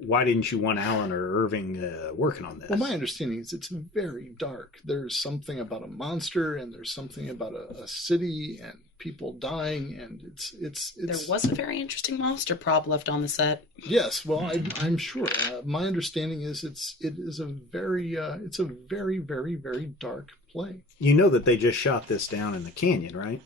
why didn't you want Alan or Irving working on this? Well, my understanding is it's very dark. There's something about a monster, and there's something about a city and people dying, and it's. There was a very interesting monster prop left on the set. Yes, well, I'm sure. My understanding is it is a very very very dark play. You know that they just shot this down in the canyon, right?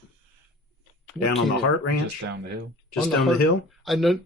Down on the Hart Ranch, just down the hill. Just down the hill. I know.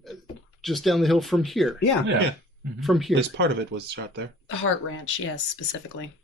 Just down the hill from here. Yeah. Mm-hmm. From here. This part of it was shot there. The Hart Ranch, yes, specifically.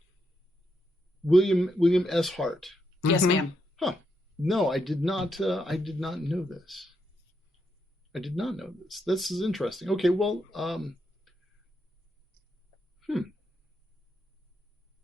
William S. Hart. Yes, ma'am. Huh. No, I did not know this. I did not know this. This is interesting. Okay, well,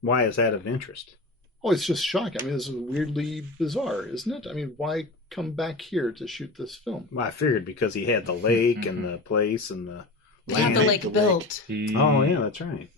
Why is that of interest? Oh, it's just shocking. I mean, this is weirdly bizarre, isn't it? I mean, why come back here to shoot this film? Well, I figured because he had the lake and the place and the They had the lake built. Oh, yeah, that's right.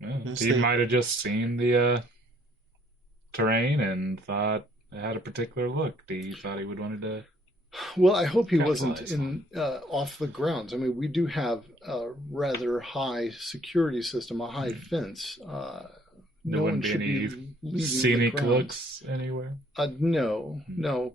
Yeah, he might have just seen the terrain and thought it had a particular look. He thought he would wanted to. Well, I hope he wasn't off the grounds. I mean, we do have a rather high security system, a high fence. No one should be leaving scenic the looks anywhere. No.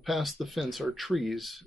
Past the fence are trees.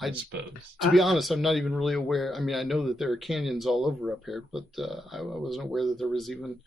I suppose. To be honest, I'm not even really aware. I mean, I know that there are canyons all over up here, but I wasn't aware that there was even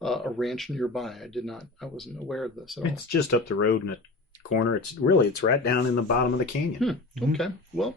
a ranch nearby. I wasn't aware of this at all. It's just up the road in a corner. It's right down in the bottom of the canyon. Okay. Well,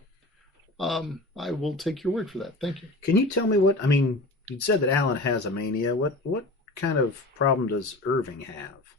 I will take your word for that. Thank you. Can you tell me you said that Alan has a mania. What kind of problem does Irving have?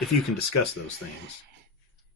If you can discuss those things.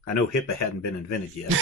I know HIPAA hadn't been invented yet.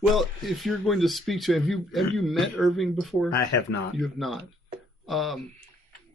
Well, if you're going to speak to him, have you met Irving before? I have not. You have not.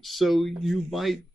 So you might.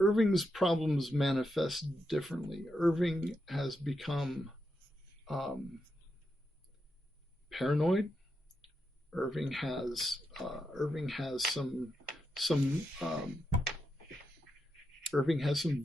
Irving's problems manifest differently. Irving has become paranoid. Irving has some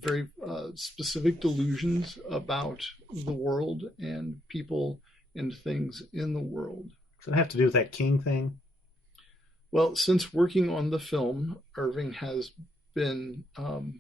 very specific delusions about the world and people and things in the world. Does it have to do with that king thing? Well, since working on the film, Irving has been, Irving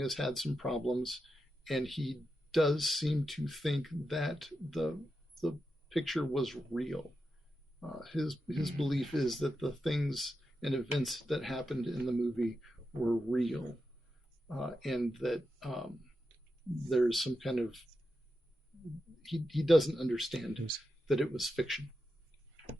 has had some problems, and he does seem to think that the picture was real. His belief is that the things and events that happened in the movie were real, and that there's some kind of he doesn't understand that it was fiction.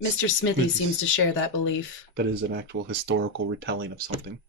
Mr. Smithy seems to share that belief. That is an actual historical retelling of something.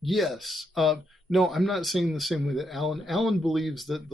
Yes. No, I'm not saying the same way that Alan. Alan believes that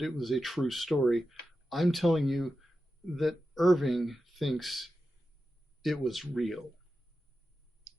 it was a true story. I'm telling you that Irving thinks it was real.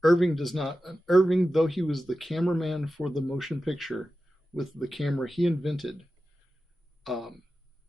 Irving does not. Irving, though he was the cameraman for the motion picture with the camera he invented,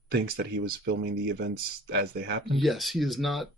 thinks that he was filming the events as they happened. Yes, he is not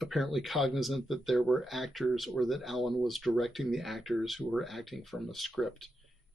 apparently cognizant that there were actors or that Alan was directing the actors who were acting from a script.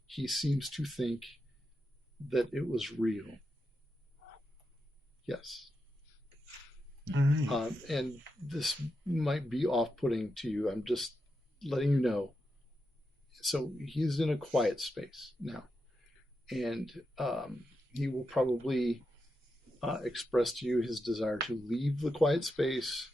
He seems to think that it was real. Yes. And this might be off-putting to you. I'm just letting you know. So he's in a quiet space now. And he will probably express to you his desire to leave the quiet space.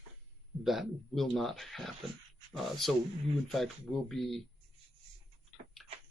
That will not happen. So you, in fact, will be...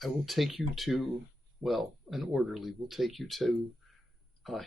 I will take you to... Well, an orderly will take you to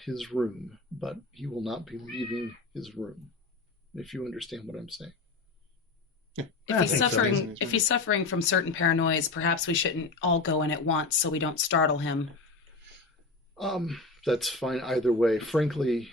his room, but he will not be leaving his room, if you understand what I'm saying. If he's suffering from certain paranoias, perhaps we shouldn't all go in at once so we don't startle him. That's fine either way. Frankly,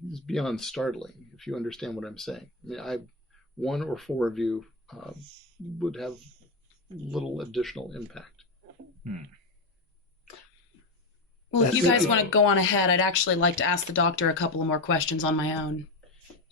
he's beyond startling, if you understand what I'm saying. I mean, one or four of you would have little additional impact. Well, if you guys want to go on ahead, I'd actually like to ask the doctor a couple of more questions on my own.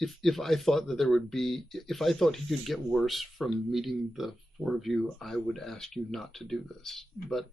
If I thought that there would be, if I thought he could get worse from meeting the four of you, I would ask you not to do this. But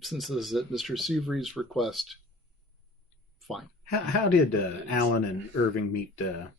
since this is at Mr. Seavery's request, fine. How did Alan and Irving meet Mr.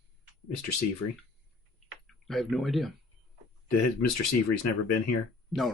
Seavery? I have no idea. Mr. Seavery's never been here? No.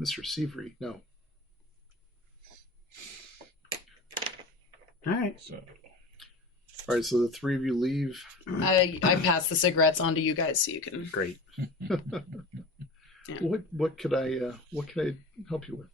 Mr. Seavery, no. All right. All right, so the three of you leave. I pass the cigarettes on to you guys so you can... Great. Yeah. What could I help you with?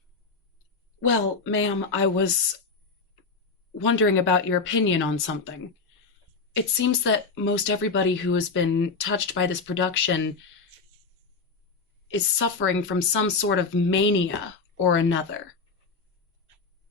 Well, ma'am, I was wondering about your opinion on something. It seems that most everybody who has been touched by this production is suffering from some sort of mania or another.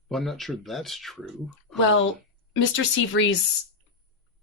Well, I'm not sure that's true. Well, Mr. Seavery's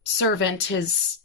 servant, his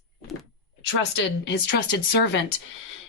trusted servant,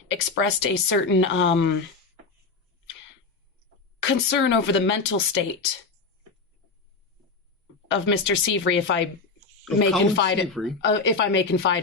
expressed a certain concern over the mental state of Mr. Seavery, if I may confide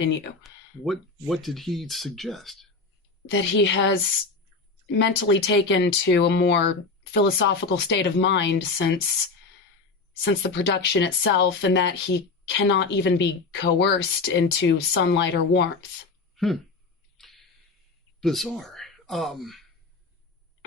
in you. What did he suggest? That he has mentally taken to a more philosophical state of mind since the production itself, and that he cannot even be coerced into sunlight or warmth. Bizarre.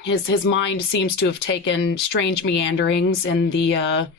His mind seems to have taken strange meanderings in the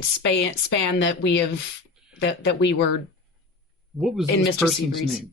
span that we have that we were. What was in this Mr. person's Seavery's name?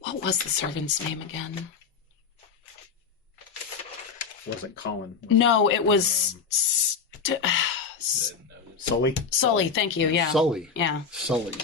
What was the servant's name again? Wasn't Colin? No, it was Sully. Sully, thank you. Yeah. Sully. Yeah. Sully.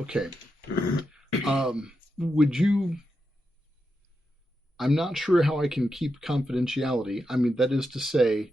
Okay. Would you... I'm not sure how I can keep confidentiality. I mean, that is to say,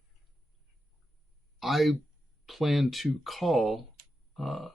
I plan to call Mr.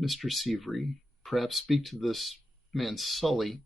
Seavery, perhaps speak to this man, Sully.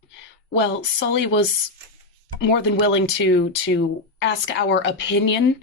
Well, Sully was more than willing to ask our opinion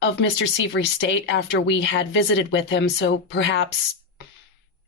of Mr. Seavery's state after we had visited with him, so perhaps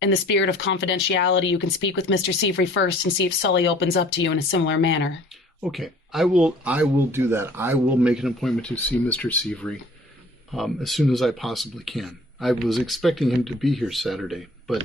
in the spirit of confidentiality, you can speak with Mr. Seavery first and see if Sully opens up to you in a similar manner. Okay, I will do that. I will make an appointment to see Mr. Seavery as soon as I possibly can. I was expecting him to be here Saturday, but...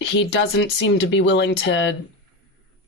He doesn't seem to be willing to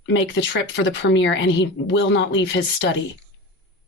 make the trip for the premiere, and he will not leave his study.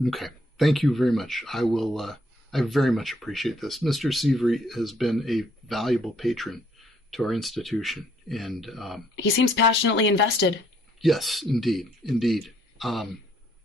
Okay, thank you very much. I will... I very much appreciate this. Mr. Seavery has been a valuable patron to our institution, and... he seems passionately invested. Yes, indeed.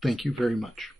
Thank you very much.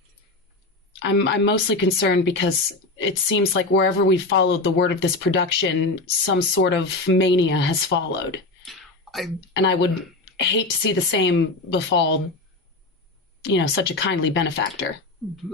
I'm mostly concerned because it seems like wherever we followed the word of this production, some sort of mania has followed. And I would hate to see the same befall, such a kindly benefactor.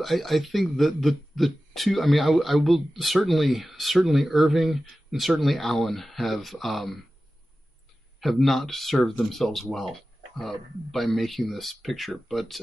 I think that the two, I mean, I will certainly Irving and certainly Alan have not served themselves well by making this picture, but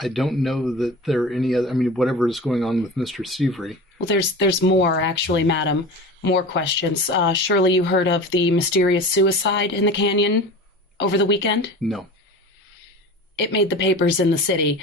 I don't know that there are any other. I mean, whatever is going on with Mr. Severy. Well, there's more actually, madam. More questions. Surely you heard of the mysterious suicide in the canyon over the weekend? No. It made the papers in the city.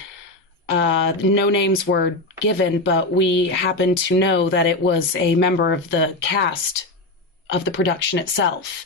No names were given, but we happen to know that it was a member of the cast of the production itself.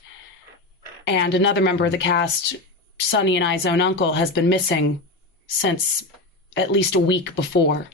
And another member of the cast, Sonny and I's own uncle, has been missing since at least a week before.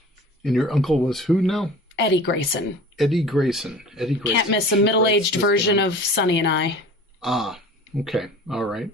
And your uncle was who now? Eddie Grayson. Eddie Grayson. Can't miss a middle-aged version of Sonny and I. Ah, okay. All right.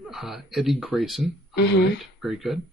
Eddie Grayson. All right. Very good.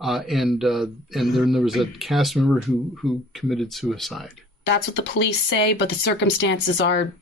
And then there was a cast member who committed suicide. That's what the police say, but the circumstances are,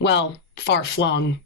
well, far-flung.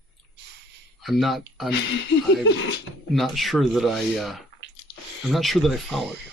I'm not sure that I followed you.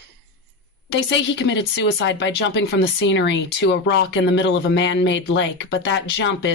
They say he committed suicide by jumping from the scenery to a rock in the middle of a man-made lake, but that jump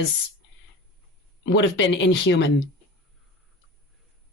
would have been inhuman.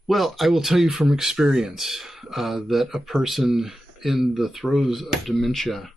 Well, I will tell you from experience that a person in the throes of dementia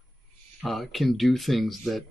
can do things that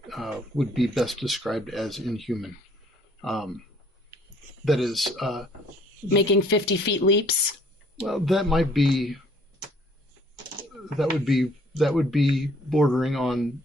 would be best described as inhuman. That is... making 50 feet leaps? Well, that would be bordering on,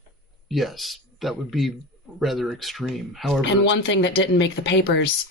yes, that would be rather extreme. However... And one thing that didn't make the papers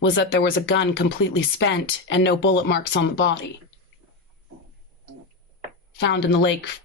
was that there was a gun completely spent and no bullet marks on the body. Found in the lake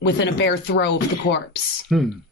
within a bare throw of the corpse. I'm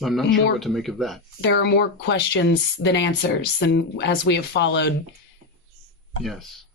not sure what to make of that. There are more questions than answers, and as we have followed. Yes.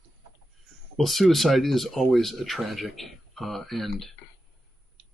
Well, suicide is always a tragic and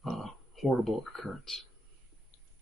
horrible occurrence.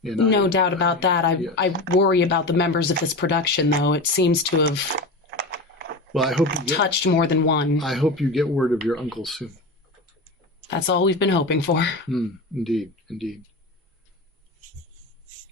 And no doubt about that. I worry about the members of this production, though. It seems to have I hope you touched more than one. I hope you get word of your uncle soon. That's all we've been hoping for. Indeed, indeed.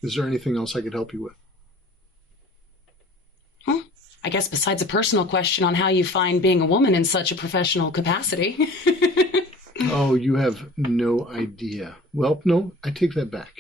Is there anything else I could help you with? I guess besides a personal question on how you find being a woman in such a professional capacity. Oh, you have no idea. Well, no, I take that back.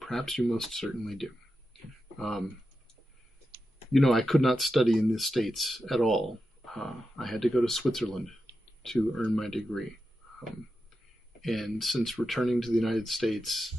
Perhaps you most certainly do. I could not study in the States at all. I had to go to Switzerland to earn my degree. And since returning to the United States,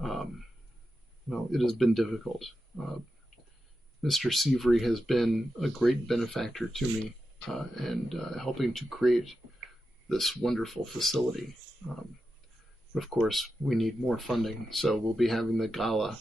it has been difficult. Mr. Severy has been a great benefactor to me and helping to create this wonderful facility. But of course, we need more funding, so we'll be having the gala.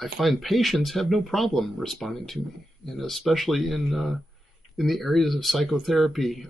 I find patients have no problem responding to me, and especially in the areas of psychotherapy,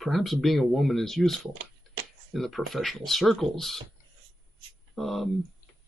perhaps being a woman is useful. In the professional circles, being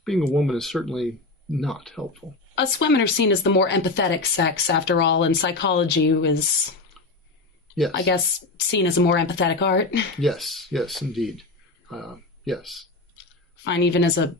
a woman is certainly not helpful. Us women are seen as the more empathetic sex, after all, and psychology is, yes, I guess, seen as a more empathetic art. Yes, indeed. Yes. Fine, even as a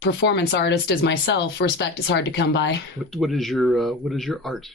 performance artist as myself, respect is hard to come by. What is your art?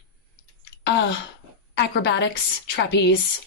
Acrobatics, trapeze.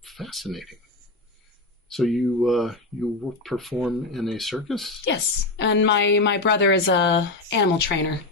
Fascinating. So you perform in a circus? Yes, and my brother is a animal trainer.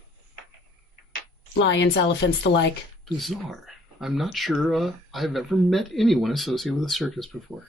Lions, elephants, the like. Bizarre. I'm not sure I've ever met anyone associated with a circus before.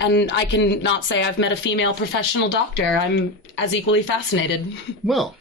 And I can not say I've met a female professional doctor. I'm as equally fascinated. Well,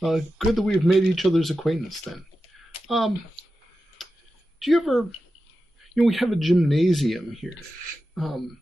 good that we've made each other's acquaintance then. Do you ever... we have a gymnasium here. I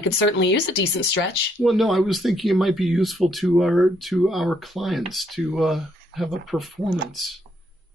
could certainly use a decent stretch. Well, no, I was thinking it might be useful to our clients to have a performance.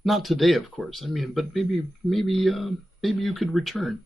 Not today, of course. I mean, but maybe you could return.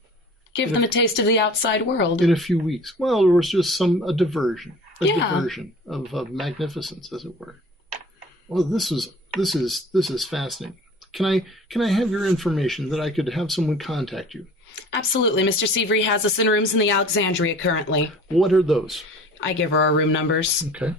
Give them a taste of the outside world. In a few weeks. Well, there was just a diversion. Diversion of magnificence, as it were. Well, this is fascinating. Can I have your information that I could have someone contact you? Absolutely. Mr. Severy has us in rooms in the Alexandria currently. What are those? I give her our room numbers. Okay.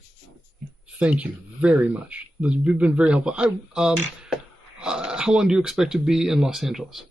Thank you very much. You've been very helpful. How long do you expect to be in Los Angeles?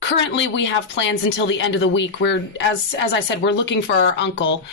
Currently, we have plans until the end of the week. As I said, we're looking for our uncle.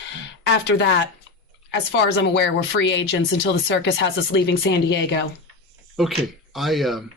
After that, as far as I'm aware, we're free agents until the circus has us leaving San Diego. Okay, I'm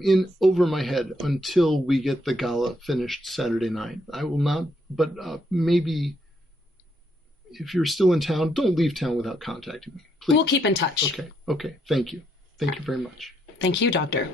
in over my head until we get the gala finished Saturday night. I will not, but maybe if you're still in town, don't leave town without contacting me, please. We'll keep in touch. Okay. Thank you very much. Thank you, Doctor.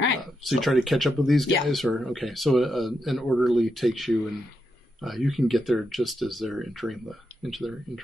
All right. So you try to catch up with these guys? Yeah. Or okay, so an orderly takes you, and you can get there just as they're entering the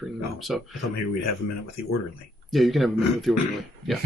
room. So I thought maybe we'd have a minute with the orderly. Yeah, you can have a minute with the orderly. Yeah.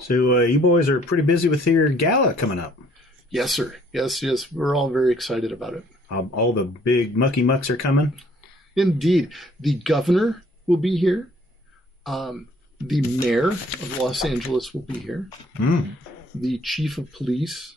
So you boys are pretty busy with your gala coming up. Yes, sir. Yes. We're all very excited about it. All the big mucky mucks are coming? Indeed. The governor will be here. The mayor of Los Angeles will be here. The chief of police.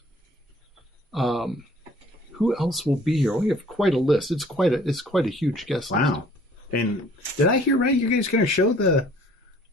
Who else will be here? We have quite a list. It's quite a huge guest list. Wow. And did I hear right? You guys going to show the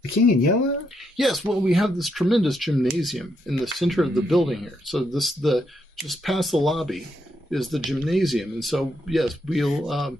King in Yellow? Yes. Well, we have this tremendous gymnasium in the center of the building here. So just past the lobby is the gymnasium, and so yes, we'll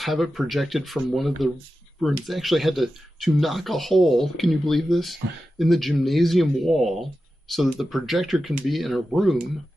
have it projected from one of the rooms. They actually had to knock a hole. Can you believe this? In the gymnasium wall, so that the projector can be in a room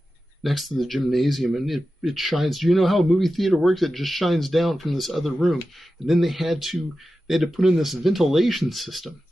next to the gymnasium, and it shines. Do you know how a movie theater works? It just shines down from this other room, and then they had to put in this ventilation system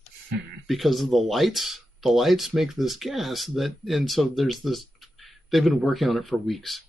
because of the lights. The lights make this gas and so there's this. They've been working on it for weeks.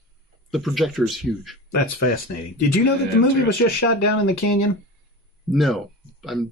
The projector is huge. That's fascinating. Did you know that the movie was just shot down in the canyon? No, I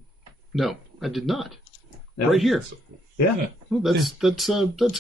did not. No. Right here. Yeah. Well, that's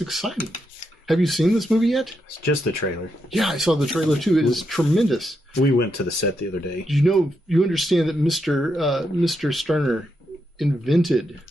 exciting. Have you seen this movie yet? It's just the trailer. Yeah, I saw the trailer too. It is tremendous. We went to the set the other day. You understand that Mr. Sterner invented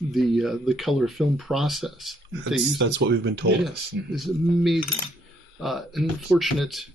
the color film process. That's what we've been told. Yes, it's amazing. An unfortunate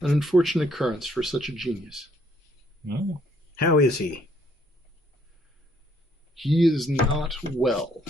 occurrence for such a genius. Oh. How is he? He is not well.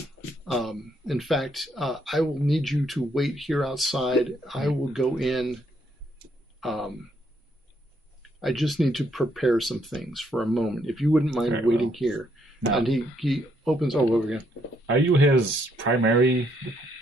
In fact, I will need you to wait here outside. I will go in. I just need to prepare some things for a moment. If you wouldn't mind waiting here. No. And he opens. Oh, over again. Are you his primary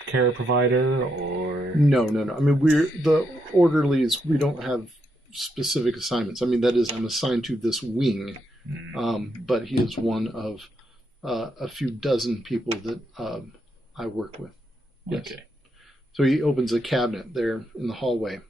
care provider, or no? I mean, we're the orderlies. We don't have specific assignments. I mean, that is, I'm assigned to this wing, but he is one of a few dozen people that I work with. Yes. Okay. So he opens a cabinet there in the hallway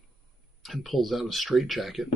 and pulls out a straitjacket,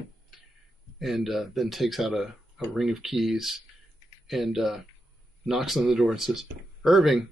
and then takes out a ring of keys and knocks on the door and says, Irving,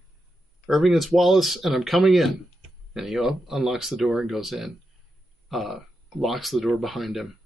it's Wallace, and I'm coming in. And he unlocks the door and goes in, locks the door behind him.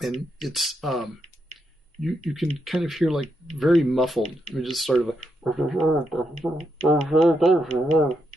And it's, you can kind of hear like very muffled. I mean, just sort of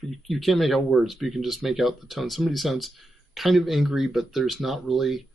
you can't make out words, but you can just make out the tone. Somebody sounds kind of angry, but there's not really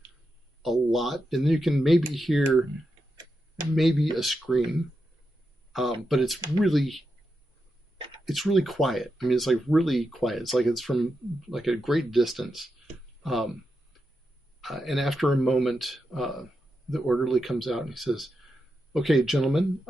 a lot. And then you can maybe hear a scream, but it's really quiet. I mean, it's like really quiet. It's like it's from like a great distance. And after a moment, the orderly comes out and he says, "Okay, gentlemen,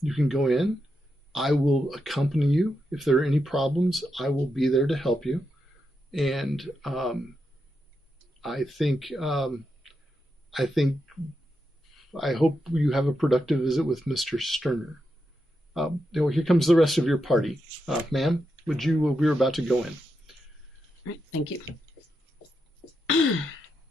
you can go in. I will accompany you. If there are any problems, I will be there to help you. And I hope you have a productive visit with Mr. Sterner. Here comes the rest of your party. Ma'am, we're about to go in." All right, thank you.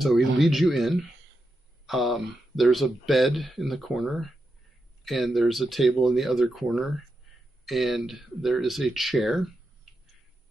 So he leads you in. There's a bed in the corner, and there's a table in the other corner, and there is a chair.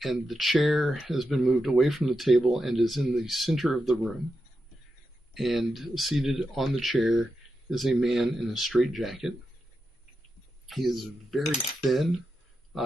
And the chair has been moved away from the table and is in the center of the room. And seated on the chair is a man in a straitjacket. He is very thin.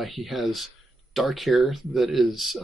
He has dark hair that is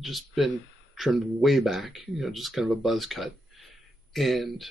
just been trimmed way back, just kind of a buzz cut. And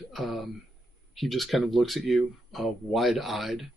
he just kind of looks at you, wide-eyed.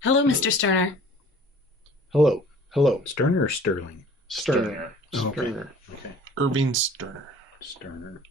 Hello, Mr. Sterner. Hello. Hello. Sterner or Sterling? Sterner. Sterner. Okay. Irving Sterner. Sterner.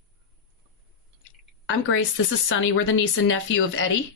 I'm Grace. This is Sunny. We're the niece and nephew of Eddie.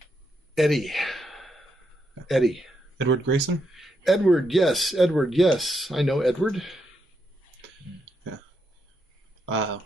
Eddie. Edward Grayson? Edward, yes. Edward, yes. I know Edward. Yeah.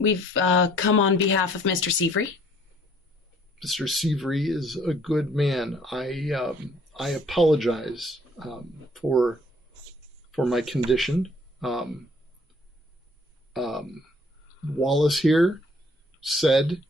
We've come on behalf of Mr. Seavery. Mr. Seavery is a good man. I apologize for my condition. Wallace here said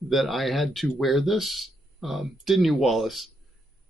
that I had to wear this. Didn't you, Wallace?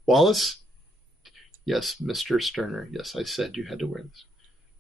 Wallace? Yes, Mr. Sterner. Yes, I said you had to wear this.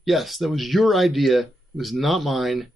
Yes, that was your idea. It was not mine.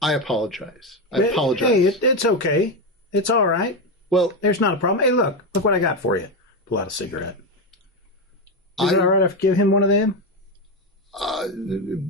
I apologize. I apologize. Hey, it's okay. It's all right. Well, there's not a problem. Hey, look what I got for you. Pull out a cigarette. Is it all right if I give him one of them?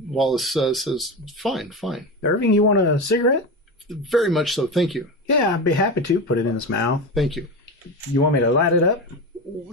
Wallace says, fine. Irving, you want a cigarette? Very much so. Thank you. Yeah, I'd be happy to. Put it in his mouth. Thank you. You want me to light it up?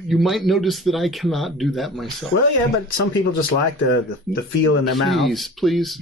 You might notice that I cannot do that myself. Well, yeah, but some people just like the feel in their mouth. Please.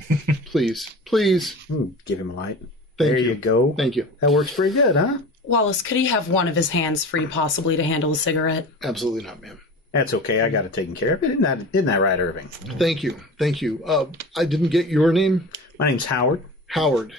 Give him a light. There you go. Thank you. That works pretty good, huh? Wallace, could he have one of his hands free possibly to handle a cigarette? Absolutely not, ma'am. That's okay. I got it taken care of. Isn't that right, Irving? Thank you. I didn't get your name. My name's Howard. Howard.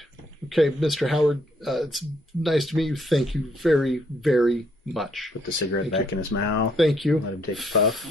Okay, Mr. Howard, it's nice to meet you. Thank you very, very much. Put the cigarette back in his mouth. Thank you. Let him take a puff.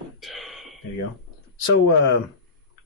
There you go. So,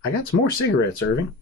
I got some more cigarettes, Irving.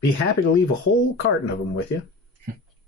Be happy to leave a whole carton of them with you.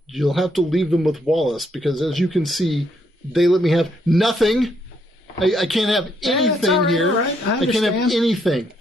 You'll have to leave them with Wallace because, as you can see, they let me have nothing. I can't have anything here. All right. I can't have anything.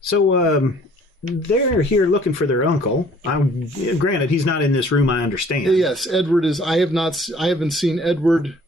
So, they're here looking for their uncle. Granted, he's not in this room, I understand. Yes, Edward is. I haven't seen Edward.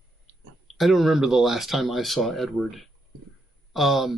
I don't remember the last time I saw Edward. I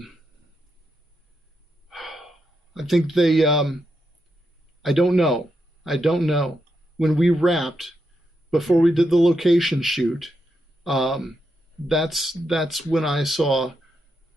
think they. I don't know. When we wrapped, before we did the location shoot, that's when I saw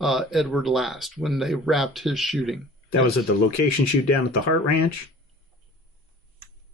Edward last, when they wrapped his shooting. That was at the location shoot down at the Hart Ranch?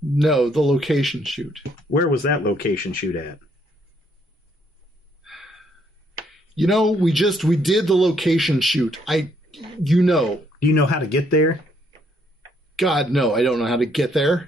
No, the location shoot. Where was that location shoot at? You know, we did the location shoot. Do you know how to get there? God, no, I don't know how to get there.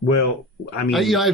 Well, I mean... I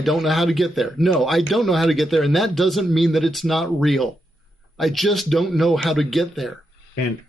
don't know how to get there. No, I don't know how to get there, and that doesn't mean that it's not real. I just don't know how to get there. And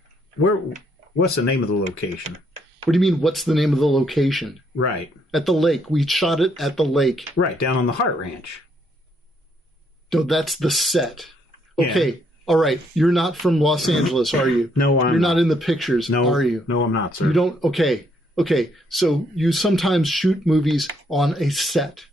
what's the name of the location? What do you mean, what's the name of the location? Right. At the lake. We shot it at the lake. Right, down on the Hart Ranch. No, that's the set. Okay, yeah. All right. You're not from Los Angeles, are you? No, I'm You're not in the pictures, are you? No, I'm not, sir. You don't? Okay, so you sometimes shoot movies on a set.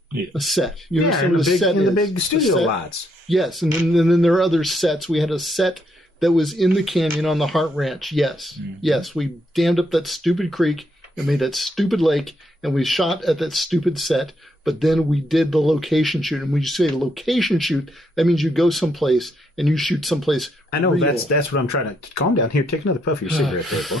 Yeah. A set. You understand what a set is? In the big studio lots. Yes, and then there are other sets. We had a set that was in the canyon on the Hart Ranch. Yes. Mm-hmm. Yes, we dammed up that stupid creek and made that stupid lake, and we shot at that stupid set, but then we did the location shoot. And when you say location shoot, that means you go someplace and you shoot someplace I know, real. That's what I'm trying to... Calm down. Here, take another puff of your cigarette there, boy.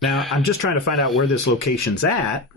Now, I'm just trying to find out where this location's at,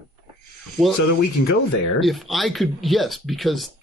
well, so that we can go there. If I could... Yes, because...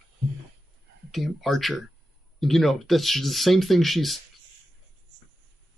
Damn Archer. That's the same thing she's...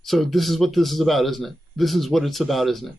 So this is what this is about, isn't it? This is what it's about, isn't it?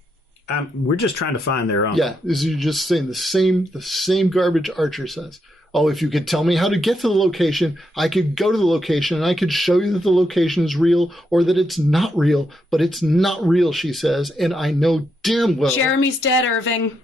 We're just trying to find their uncle. Yeah, you're just saying the same garbage Archer says. Oh, if you could tell me how to get to the location, I could go to the location and I could show you that the location is real or that it's not real. But it's not real, she says, and I know damn well... Jeremy's dead, Irving.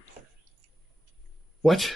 What?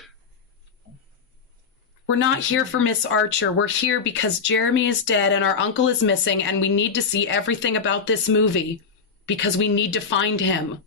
We're not here for Miss Archer. We're here because Jeremy is dead and our uncle is missing, and we need to see everything about this movie because we need to find him.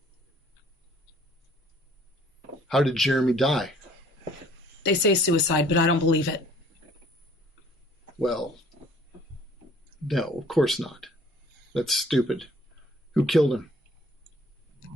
How did Jeremy die? They say suicide, but I don't believe it. Well, no, of course not. That's stupid. Who killed him?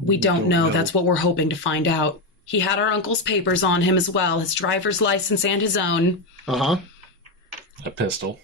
We don't know. That's what we're hoping to find out. He had our uncle's papers on him as well, his driver's license and his own. Uh-huh. A pistol.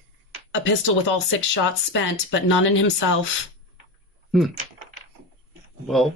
A pistol with all 6 shots spent, but none in himself. Well,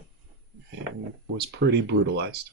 He was pretty brutalized.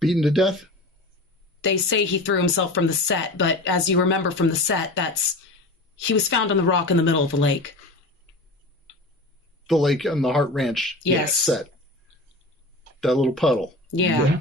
beaten to death? They say he threw himself from the set, but as you remember from the set, he was found on the rock in the middle of the lake. The lake on the Hart Ranch Yes. set. That little puddle. Yeah.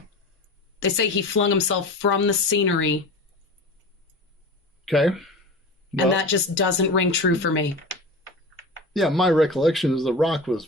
They say he flung himself from the scenery, Okay. Well, and that just doesn't ring true for me. yeah, my recollection is the rock was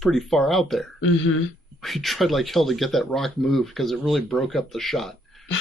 pretty far out there. Mm-hmm. We tried like hell to get that rock moved because it really broke up the shot.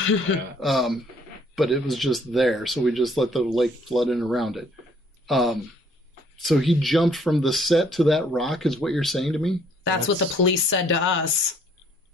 Yeah. But it was just there, so we just let the lake flood in around it. So he jumped from the set to that rock, is what you're saying to me? That's what the police said to us.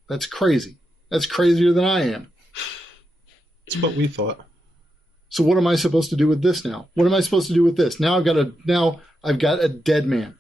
That's crazy. That's crazier than I am. That's what we thought. So what am I supposed to do with this now? What am I supposed to do with this? Now I've got a dead man.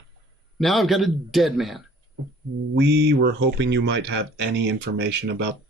Now I've got a dead man. We were hoping you might have any information about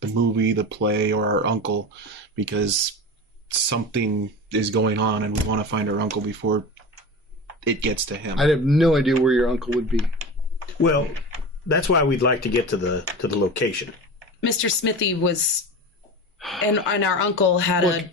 the movie, the play, or our uncle, because something is going on and we want to find our uncle before it gets to him. I have no idea where your uncle would be. Well, that's why we'd like to get to the location. Mr. Smithy was, and our uncle had Look,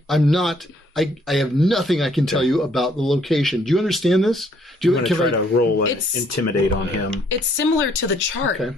I have nothing I can tell you about the location. Do you understand this? I'm going to try to roll and intimidate on him. It's similar to the chart. Okay.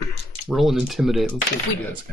Roll and intimidate. Let's see if we get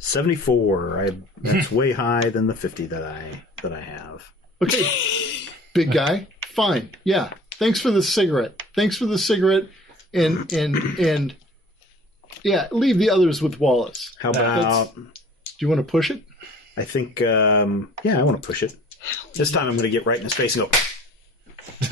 74. That's way high than the 50 that I have. Okay. Big guy. Fine. Yeah. Thanks for the cigarette. And yeah, leave the others with Wallace. How about... Do you want to push it? I think, yeah, I want to push it. This time I'm going to get right in his face and go...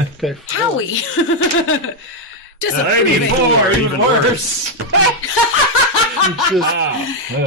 Okay. Howie! Disapproving. Even worse.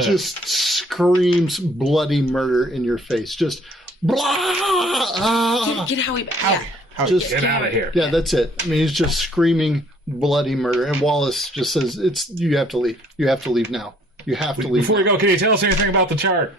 Just screams bloody murder in your face. Just blah. Get Howie back. Just get out of here. Yeah, that's it. I mean, he's just screaming bloody murder, and Wallace just says, you have to leave. You have to leave now. You have to leave. Before we go, can you tell us anything about the chart?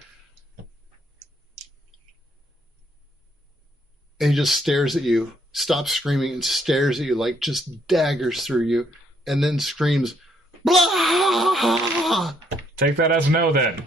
And he just stares at you, stops screaming, and stares at you like just daggers through you, and then screams, blah! Take that as no, then.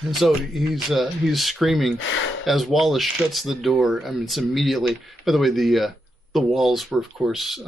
And so he's screaming as Wallace shuts the door. I mean, it's immediately. By the way, the walls were, of course,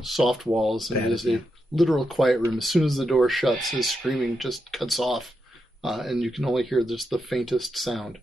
soft walls, and it is a literal quiet room. As soon as the door shuts, his screaming just cuts off, and you can only hear just the faintest sound.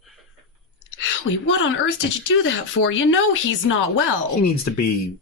Howie, what on earth did you do that for? You know he's not well. He needs to be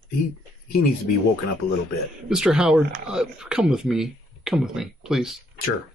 woken up a little bit. Mr. Howard, come with me. Come with me, please. Sure.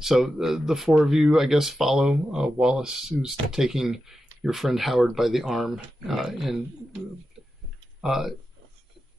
So the four of you, I guess, follow Wallace, who's taking your friend Howard by the arm, and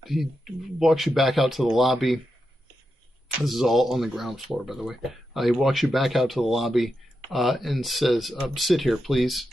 he walks you back out to the lobby. This is all on the ground floor, by the way. He walks you back out to the lobby and says, sit here, please,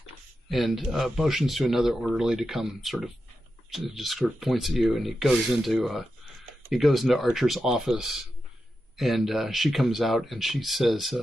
and motions to another orderly to come, just sort of points at you, and he goes into Archer's office. And she comes out and she says,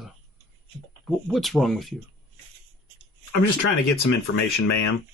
what's wrong with you? I'm just trying to get some information, ma'am.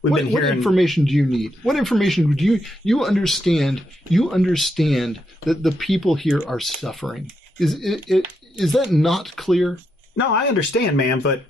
What information do you need? What information do you understand? You understand that the people here are suffering. Is that not clear? No, I understand, ma'am, but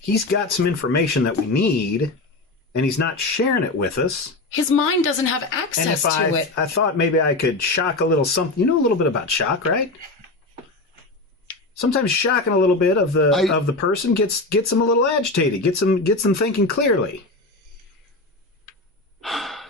he's got some information that we need, and he's not sharing it with us. His mind doesn't have access to it. I thought maybe I could shock a little something. You know a little bit about shock, right? Sometimes shocking a little bit of the person gets them a little agitated, gets them thinking clearly.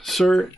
Sir,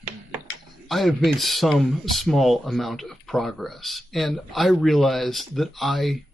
I have made some small amount of progress, and I realize that I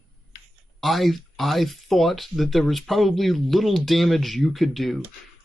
thought that there was probably little damage you could do,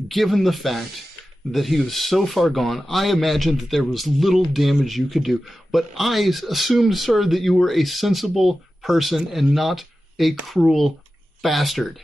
given the fact that he was so far gone. I imagined that there was little damage you could do. But I assumed, sir, that you were a sensible person and not a cruel bastard.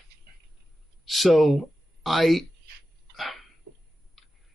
So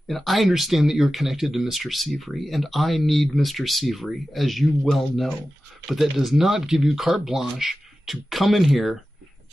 And I understand that you're connected to Mr. Seavery, and I need Mr. Seavery, as you well know. But that does not give you carte blanche to come in here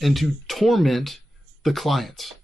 and to torment the clients.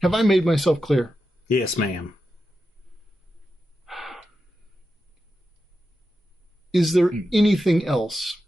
Have I made myself clear? Yes, ma'am. Is there anything else?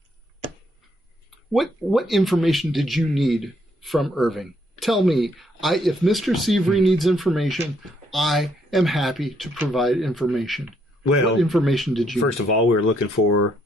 What information did you need from Irving? Tell me. If Mr. Seavery needs information, I am happy to provide information. Well, what information did you First of all, we were looking for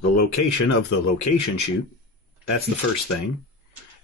the location of the location shoot. That's the first thing.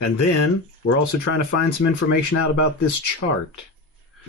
And then we're also trying to find some information out about this chart.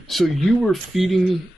So you were feeding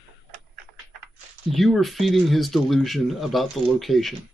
his delusion about the location.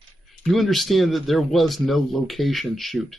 You understand that there was no location shoot.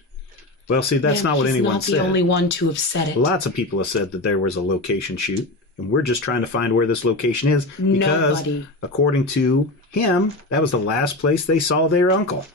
Well, see, that's not what anyone said. He's not the only one to have said it. Lots of people have said that there was a location shoot, and we're just trying to find where this location is because, according to him, that was the last place they saw their uncle.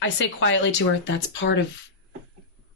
I say quietly to her, that's part of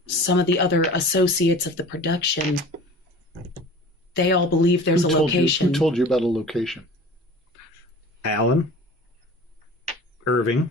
some of the other associates of the production. They all believe there's a location. Who told you about a location? Alan. Irving.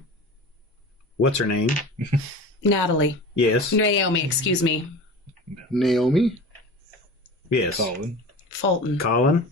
What's her name? Natalie. Yes. Naomi, excuse me. Naomi? Yes. Fulton. Colin?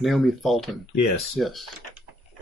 Naomi Fulton. Yes. Yes.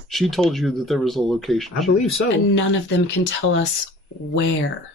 She told you that there was a location. I believe so. And none of them can tell us where.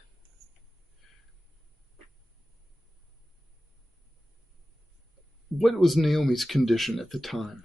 What was Naomi's condition at the time?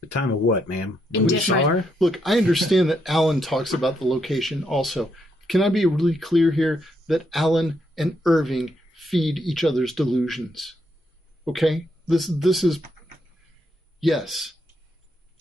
The time of what, ma'am? When Indifferent. we saw her? Look, I understand that Alan talks about the location also. Can I be really clear here that Alan and Irving feed each other's delusions? Okay? This is... Yes.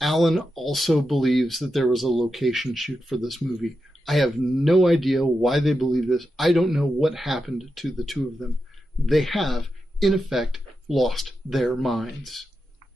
Alan also believes that there was a location shoot for this movie. I have no idea why they believe this. I don't know what happened to the two of them. They have, in effect, lost their minds.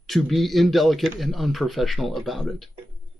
To be indelicate and unprofessional about it.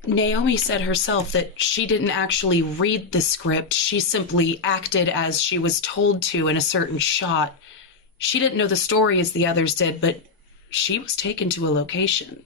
Naomi said herself that she didn't actually read the script. She simply acted as she was told to in a certain shot. She didn't know the story as the others did, but she was taken to a location.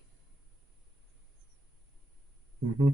Mm-hmm.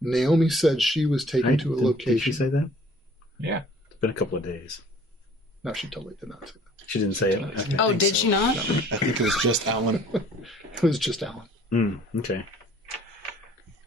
Naomi said she was taken to a location. Did she say that? Yeah. It's been a couple of days. No, she totally did not say that. She didn't say it? Okay. Oh, did she not? No, I think it was just Alan. It was just Alan. Okay.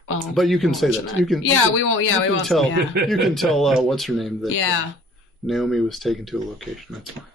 Well, but you can say that. You can. Yeah, you can, we won't. Yeah, we won't. Tell, yeah. You can tell what's her name that Yeah. Naomi was taken to a location. That's fine.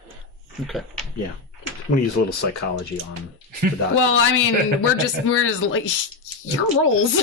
Okay. Yeah. I'm going to use a little psychology on the doctor. Well, I mean, we're just like your roles.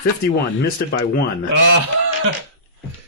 51. Missed it by 1.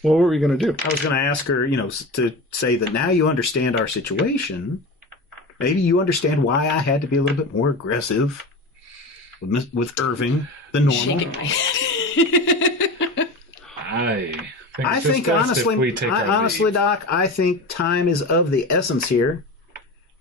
What were we going to do? I was going to ask her, to say that now you understand our situation. Maybe you understand why I had to be a little bit more aggressive with Irving than normal. Shaking my head. I think honestly, Doc, I think time is of the essence here,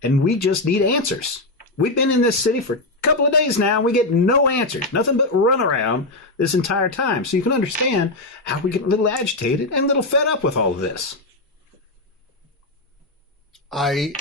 and we just need answers. We've been in this city for a couple of days now, and we get no answers. Nothing but runaround this entire time. So you can understand how we get a little agitated and a little fed up with all of this. I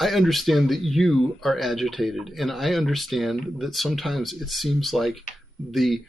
understand that you are agitated, and I understand that sometimes it seems like the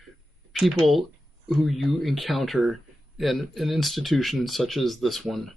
people who you encounter in an institution such as this one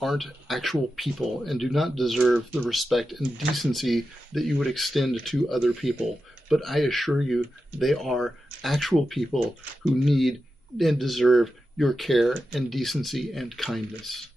aren't actual people and do not deserve the respect and decency that you would extend to other people. But I assure you, they are actual people who need and deserve your care and decency and kindness.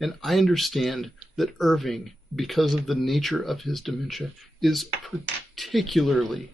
And I understand that Irving, because of the nature of his dementia, is particularly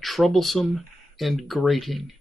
troublesome and grating,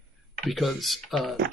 because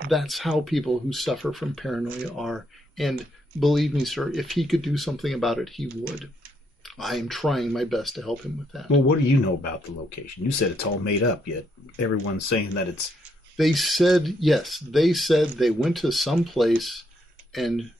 that's how people who suffer from paranoia are. And believe me, sir, if he could do something about it, he would. I am trying my best to help him with that. Well, what do you know about the location? You said it's all made up, yet everyone's saying that it's... They said, yes, they said they went to some place and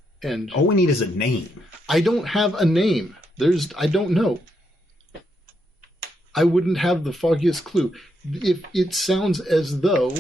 all we need is a name. I don't have a name. I don't know. I wouldn't have the foggiest clue. If it sounds as though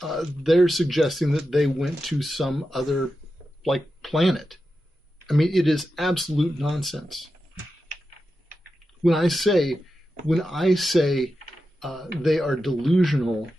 they're suggesting that they went to some other, like, planet. I mean, it is absolute nonsense. When I say they are delusional,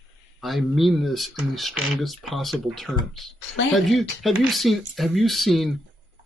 I mean this in the strongest possible terms. Planet. Have you seen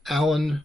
Alan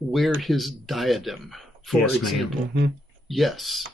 wear his diadem, for example? Mm-hmm. Yes.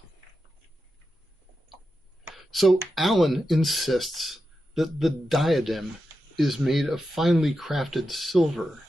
So Alan insists that the diadem is made of finely crafted silver,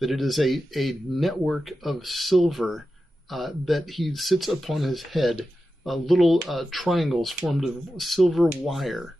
that it is a network of silver that he sits upon his head, little triangles formed of silver wire.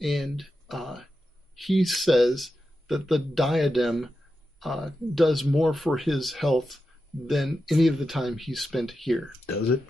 And he says that the diadem does more for his health than any of the time he spent here. Does it?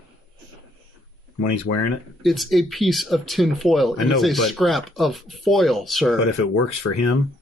When he's wearing it? It's a piece of tin foil. It's a scrap of foil, sir. But if it works for him?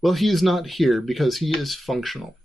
Well, he is not here because he is functional.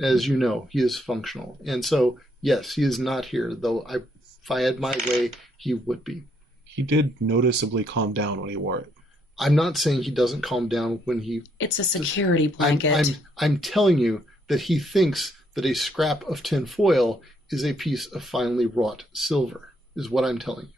As you know, he is functional. And so, yes, he is not here, though if I had my way, he would be. He did noticeably calm down when he wore it. I'm not saying he doesn't calm down when he... It's a security blanket. I'm telling you that he thinks that a scrap of tin foil is a piece of finely wrought silver, is what I'm telling you.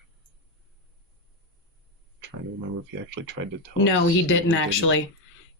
I'm trying to remember if he actually tried to tell us. No, he didn't actually.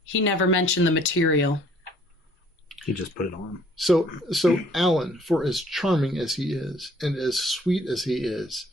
He never mentioned the material. He just put it on. So Alan, for as charming as he is and as sweet as he is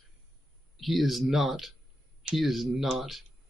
not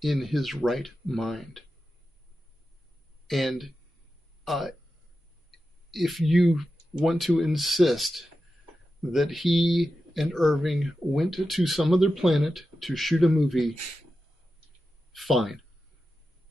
in his right mind. And if you want to insist that he and Irving went to some other planet to shoot a movie, fine.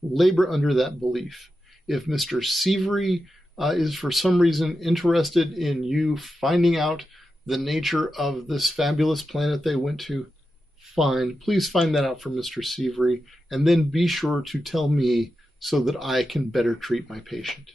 Labor under that belief. If Mr. Seavery is for some reason interested in you finding out the nature of this fabulous planet they went to, fine. Please find that out from Mr. Seavery, and then be sure to tell me so that I can better treat my patient.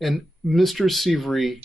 And Mr. Seavery,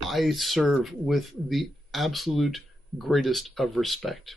I serve with the absolute greatest of respect.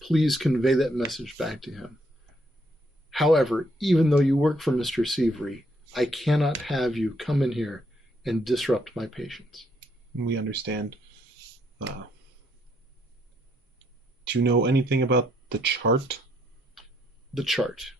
Please convey that message back to him. However, even though you work for Mr. Seavery, I cannot have you come in here and disrupt my patients. We understand. Do you know anything about the chart? The chart.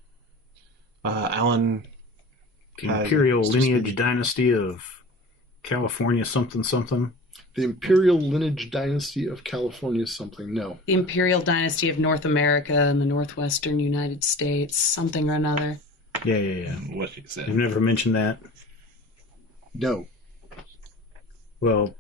Alan... The Imperial Lineage Dynasty of California something. The Imperial Lineage Dynasty of California something, no. The Imperial Dynasty of North America and the Northwestern United States, something or another. Yeah. What he said. You've never mentioned that? No. Well,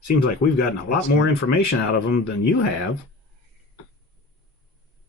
seems like we've gotten a lot more information out of them than you have.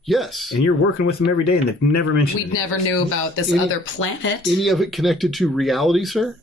Yes. And you're working with them every day, and they've never mentioned it. We never knew about this other planet. Any of it connected to reality, sir?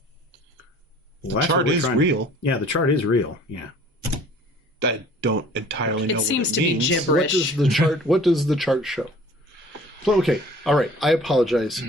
Well, the chart is real. Yeah, the chart is real. Yeah. I don't entirely know what it means. It seems to be gibberish. What does the chart show? So, okay, all right, I apologize.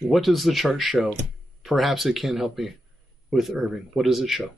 What does the chart show? Perhaps it can help me with Irving. What does it show?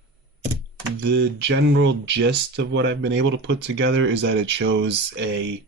The general gist of what I've been able to put together is that it shows a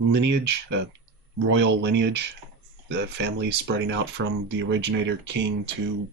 lineage, a royal lineage, the family spreading out from the originator king to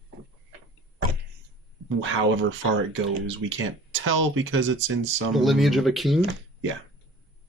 however far it goes. We can't tell because it's in some... The lineage of a king? Yeah.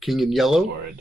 King in yellow?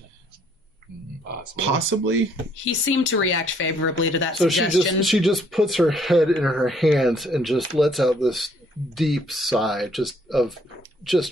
Possibly. He seemed to react favorably to that suggestion. So she just puts her head in her hands and just lets out this deep sigh of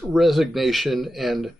resignation and...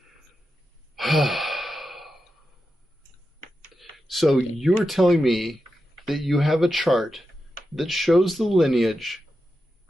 So you're telling me that you have a chart that shows the lineage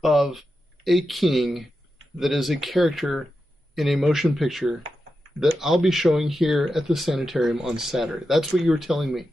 of a king that is a character in a motion picture that I'll be showing here at the sanitarium on Saturday. That's what you were telling me.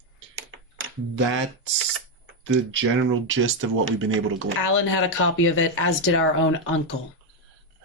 That's the general gist of what we've been able to glean. Alan had a copy of it, as did our own uncle.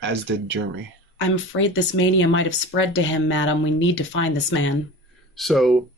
As did Jeremy. I'm afraid this mania might have spread to him, madam. We need to find this man. So,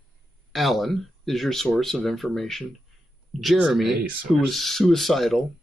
Alan is your source of information. Jeremy, who was suicidal,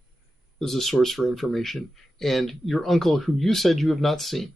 is a source for information. And your uncle, who you said you have not seen.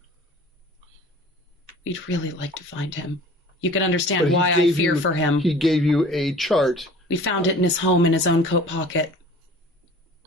We'd really like to find him. You can understand why I fear for him. He gave you a chart. We found it in his home in his own coat pocket.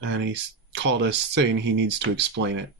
And he called us saying he needs to explain it.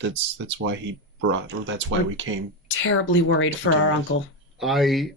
That's why he brought, or that's why we came. Terribly worried for our uncle. I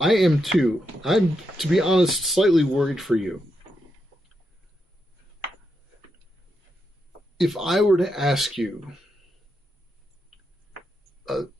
am too. I'm, to be honest, slightly worried for you. If I were to ask you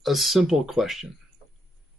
a simple question,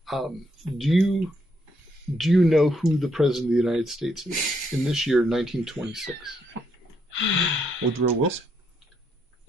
do you know who the President of the United States is in this year, 1926? Woodrow Wilson.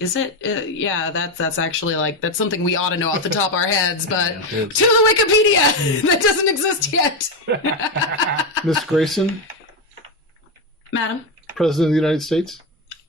Is it? Yeah, that's actually that's something we ought to know off the top of our heads, but to the Wikipedia, that doesn't exist yet. Miss Grayson? Madam? President of the United States?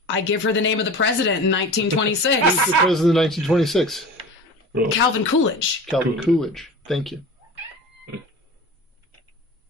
I give her the name of the president in 1926. Who's the president in 1926? Calvin Coolidge. Calvin Coolidge. Thank you.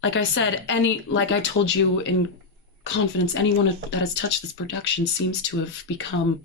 Like I said, like I told you in confidence, anyone that has touched this production seems to have become...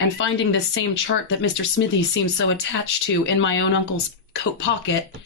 And finding this same chart that Mr. Smithy seems so attached to in my own uncle's coat pocket,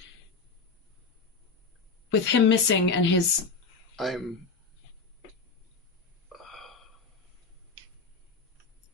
with him missing and his...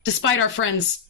Despite our friend's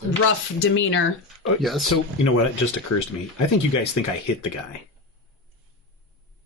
rough demeanor. Yeah, so, you know what? It just occurs to me. I think you guys think I hit the guy.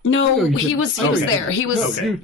No, he was there. He was... Okay.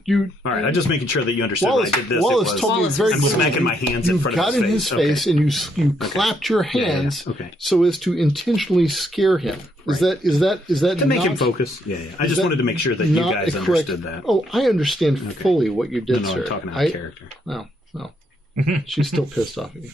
All right, I'm just making sure that you understood Wallace, when I did this. Wallace told me very I'm clearly. smacking my hands in front of his face. You got in his face and you clapped your hands so as to intentionally scare him. Is that to make him focus? Yeah. I just wanted to make sure that you guys understood that. Oh, I understand fully what you did, sir. I'm talking out of character. No. She's still pissed off at you.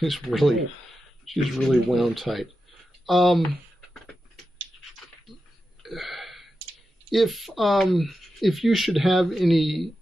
She's really wound tight. If you should have any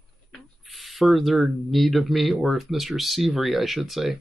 further need of me, or if Mr. Seavery, I should say,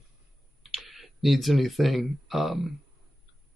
needs anything,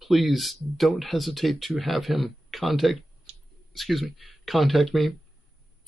please don't hesitate to have him contact me,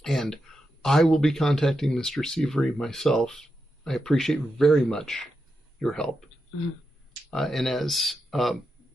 and I will be contacting Mr. Seavery myself. I appreciate very much your help. Mm-hmm. And as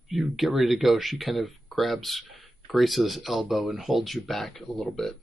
you get ready to go, she kind of grabs Grace's elbow and holds you back a little bit.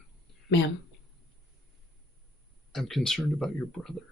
Ma'am. I'm concerned about your brother.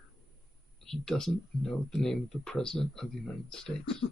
He doesn't know the name of the President of the United States.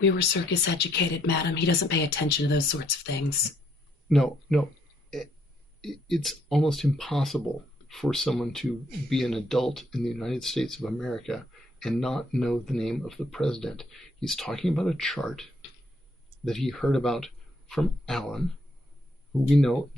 We were circus educated, madam. He doesn't pay attention to those sorts of things. No. It's almost impossible for someone to be an adult in the United States of America and not know the name of the president. He's talking about a chart that he heard about from Alan, who we know.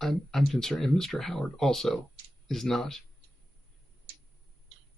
I'm concerned, and Mr. Howard also is not.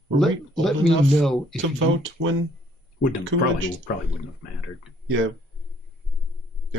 Let me know if to vote when probably wouldn't have mattered. Yeah,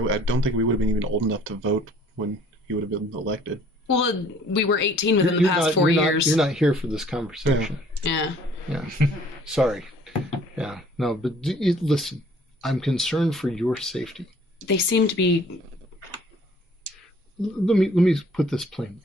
I don't think we would have been even old enough to vote when he would have been elected. Well, we were 18 within the past 4 years. You're not here for this conversation. Yeah. Sorry. Yeah. No, but listen, I'm concerned for your safety. They seem to be... Let me put this plainly.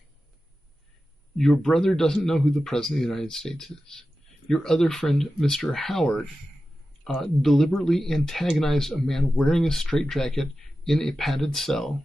Your brother doesn't know who the President of the United States is. Your other friend, Mr. Howard, deliberately antagonized a man wearing a straitjacket in a padded cell.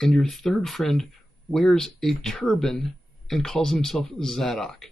And your third friend wears a turban and calls himself Zadok.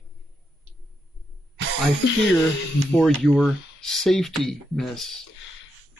I fear for your safety, miss.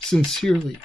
Sincerely.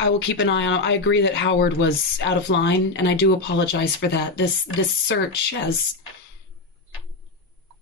I will keep an eye on it. I agree that Howard was out of line, and I do apologize for that. This search has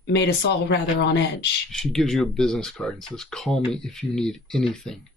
made us all rather on edge. She gives you a business card and says, call me if you need anything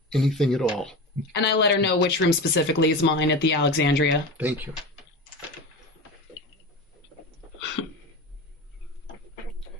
at all. And I let her know which room specifically is mine at the Alexandria. Thank you.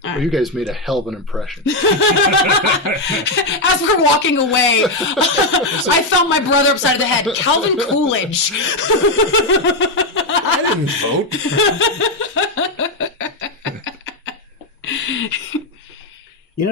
Well, you guys made a hell of an impression. As we're walking away, I felt my brother upside of the head. Calvin Coolidge. I didn't vote.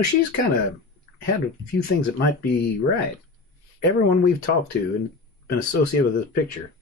She's kind of had a few things that might be right. Everyone we've talked to and been associated with this picture,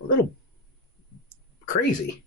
a little crazy.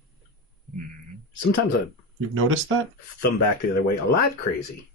Sometimes You've noticed that? Thumb back the other way, a lot crazy.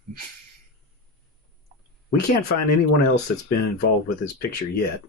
We can't find anyone else that's been involved with this picture yet.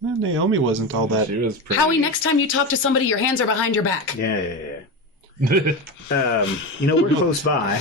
Naomi wasn't all that. She was pretty... Howie, next time you talk to somebody, your hands are behind your back. Yeah. We're close by.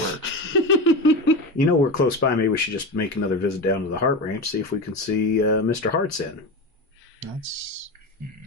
We're close by. Maybe we should just make another visit down to the Hart Ranch, see if we can see Mr. Hart's in. That's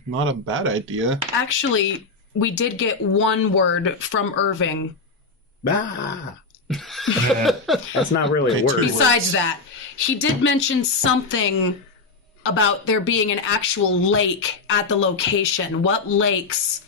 not a bad idea. Actually, we did get one word from Irving. That's not really a word. Besides that, he did mention something about there being an actual lake at the location. What lakes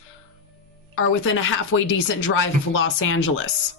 are within a halfway decent drive of Los Angeles?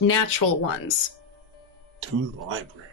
Natural ones. To the library.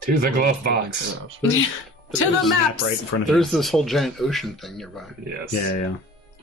To the glove box. To the maps. Right in front of There's this whole giant ocean thing nearby. Yes. Yeah.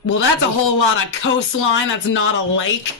Well, that's a whole lot of coastline. That's not a lake.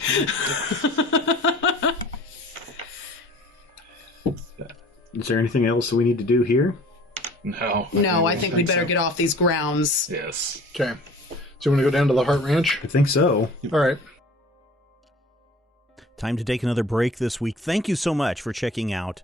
Is there anything else that we need to do here? No. No, I think we'd better get off these grounds. Yes. Okay. So you want to go down to the Hart Ranch? I think so. All right. Time to take another break this week. Thank you so much for checking out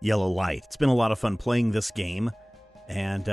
Yellow Light. It's been a lot of fun playing this game. And,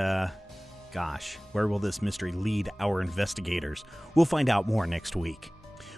gosh, where will this mystery lead our investigators? We'll find out more next week.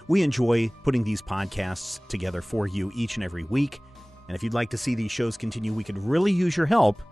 We enjoy putting these podcasts together for you each and every week. And if you'd like to see these shows continue, we could really use your help.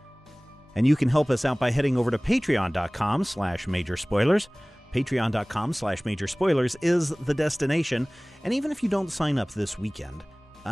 And you can help us out by heading over to patreon.com/majorspoilers. Patreon.com/majorspoilers is the destination. And even if you don't sign up this weekend,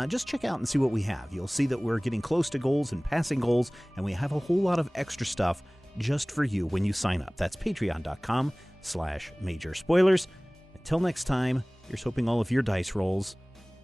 just check out and see what we have. You'll see that we're getting close to goals and passing goals, and we have a whole lot of extra stuff just for you when you sign up. That's patreon.com/majorspoilers. Until next time, here's hoping all of your dice rolls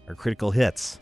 are critical hits,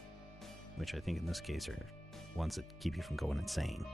which I think in this case are ones that keep you from going insane.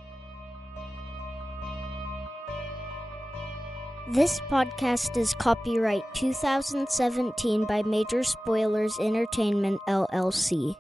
This podcast is copyright 2017 by Major Spoilers Entertainment, LLC.